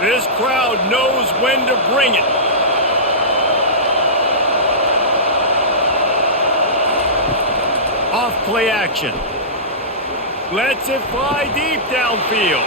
10. This crowd knows when to bring it. Off play action. Lets it fly deep downfield.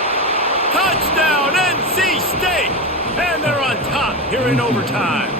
Touchdown, NC State! And they're on top here in overtime.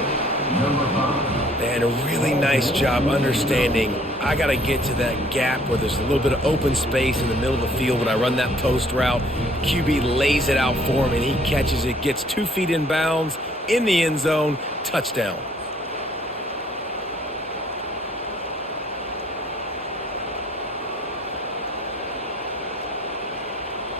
And a really nice job understanding I got to get to that gap where there's a little bit of open space in the middle of the field when I run that post route. QB lays it out for him, and he catches it, gets 2 feet in bounds, in the end zone, touchdown.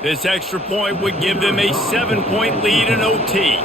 This extra point would give them a 7-point lead in OT.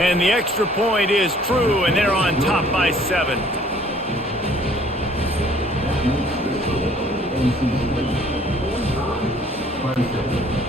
And the extra point is true, and they're on top by 7.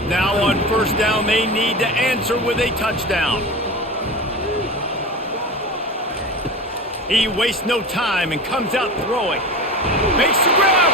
Now on first down, they need to answer with a touchdown. He wastes no time and comes out throwing. Makes the grab.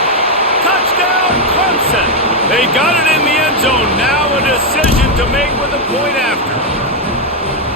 Touchdown, Clemson. They got it in the end zone. Now a decision to make with a point after.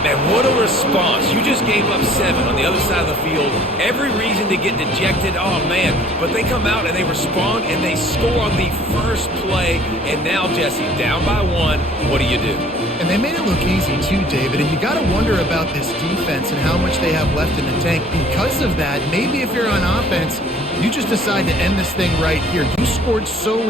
Man, what a response. You just gave up 7 on the other side of the field. Every reason to get dejected. Oh, man. But they come out and they respond and they score on the first play. And now, Jesse, down by 1. What do you do? And they made it look easy too, David. And you got to wonder about this defense and how much they have left in the tank. Because of that, maybe if you're on offense, you just decide to end this thing right here. You scored so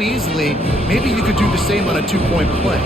easily, maybe you could do the same on a 2-point play.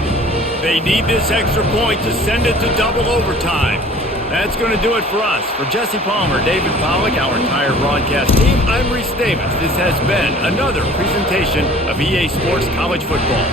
They need this extra point to send it to double overtime. That's going to do it for us. For Jesse Palmer, David Pollack, our entire broadcast team, I'm Reese Davis. This has been another presentation of EA Sports College Football.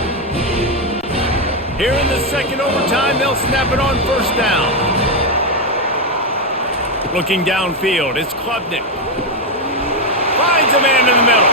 Here in the second overtime, they'll snap it on first down. Looking downfield, it's Klubnik. Finds a man in the middle.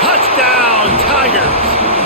Touchdown, Tigers.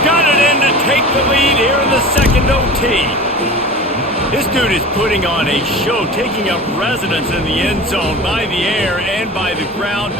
Got it in to take the lead here in the second OT. This dude is putting on a show, taking up residence in the end zone by the air and by the ground,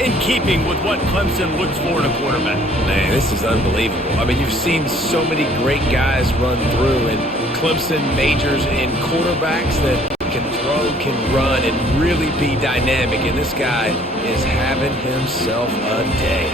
in keeping with what Clemson looks for in a quarterback. Man, this is unbelievable. I mean, you've seen so many great guys run through, and Clemson majors in quarterbacks that can throw, can run, and really be dynamic. And this guy is having himself a day.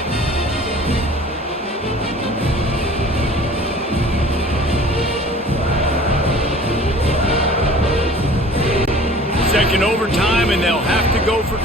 Second overtime, and they'll have to go for 2.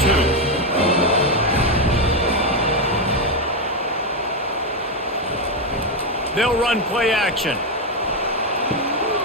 They'll run play action.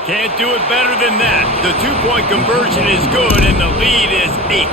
Can't do it better than that. The two-point conversion is good, and the lead is 8.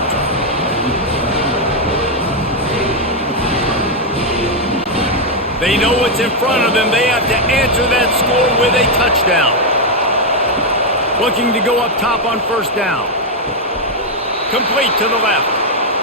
They know what's in front of them. They have to answer that score with a touchdown. Looking to go up top on first down. Complete to the left.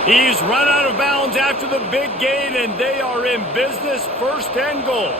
He's run out of bounds after the big gain, and they are in business, first and goal.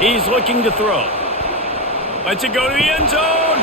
He's looking to throw. Lets it go to the end zone.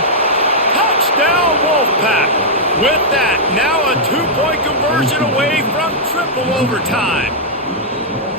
Touchdown, Wolfpack. With that, now a two-point conversion away from triple overtime.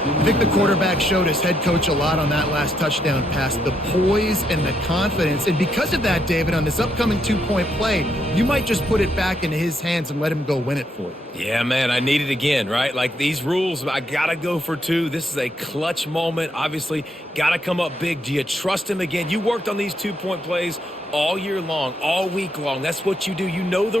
I think the quarterback showed his head coach a lot on that last touchdown pass, the poise and the confidence. And because of that, David, on this upcoming two-point play, you might just put it back into his hands and let him go win it for you. Yeah, man, I need it again, right? Like these rules, I got to go for 2. This is a clutch moment. Obviously, got to come up big. Do you trust him again? You worked on these two-point plays all year long, all week long. That's what you do. You know the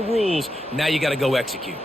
rules. Now you got to go execute.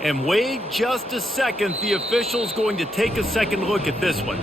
And wait just a second. The official's going to take a second look at this one.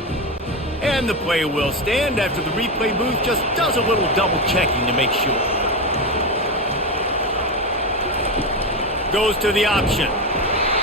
And the play will stand after the replay booth just does a little double checking to make sure. Goes to the option.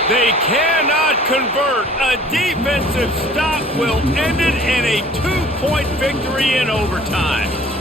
They cannot convert. A defensive stop will end it in a two-point victory in overtime.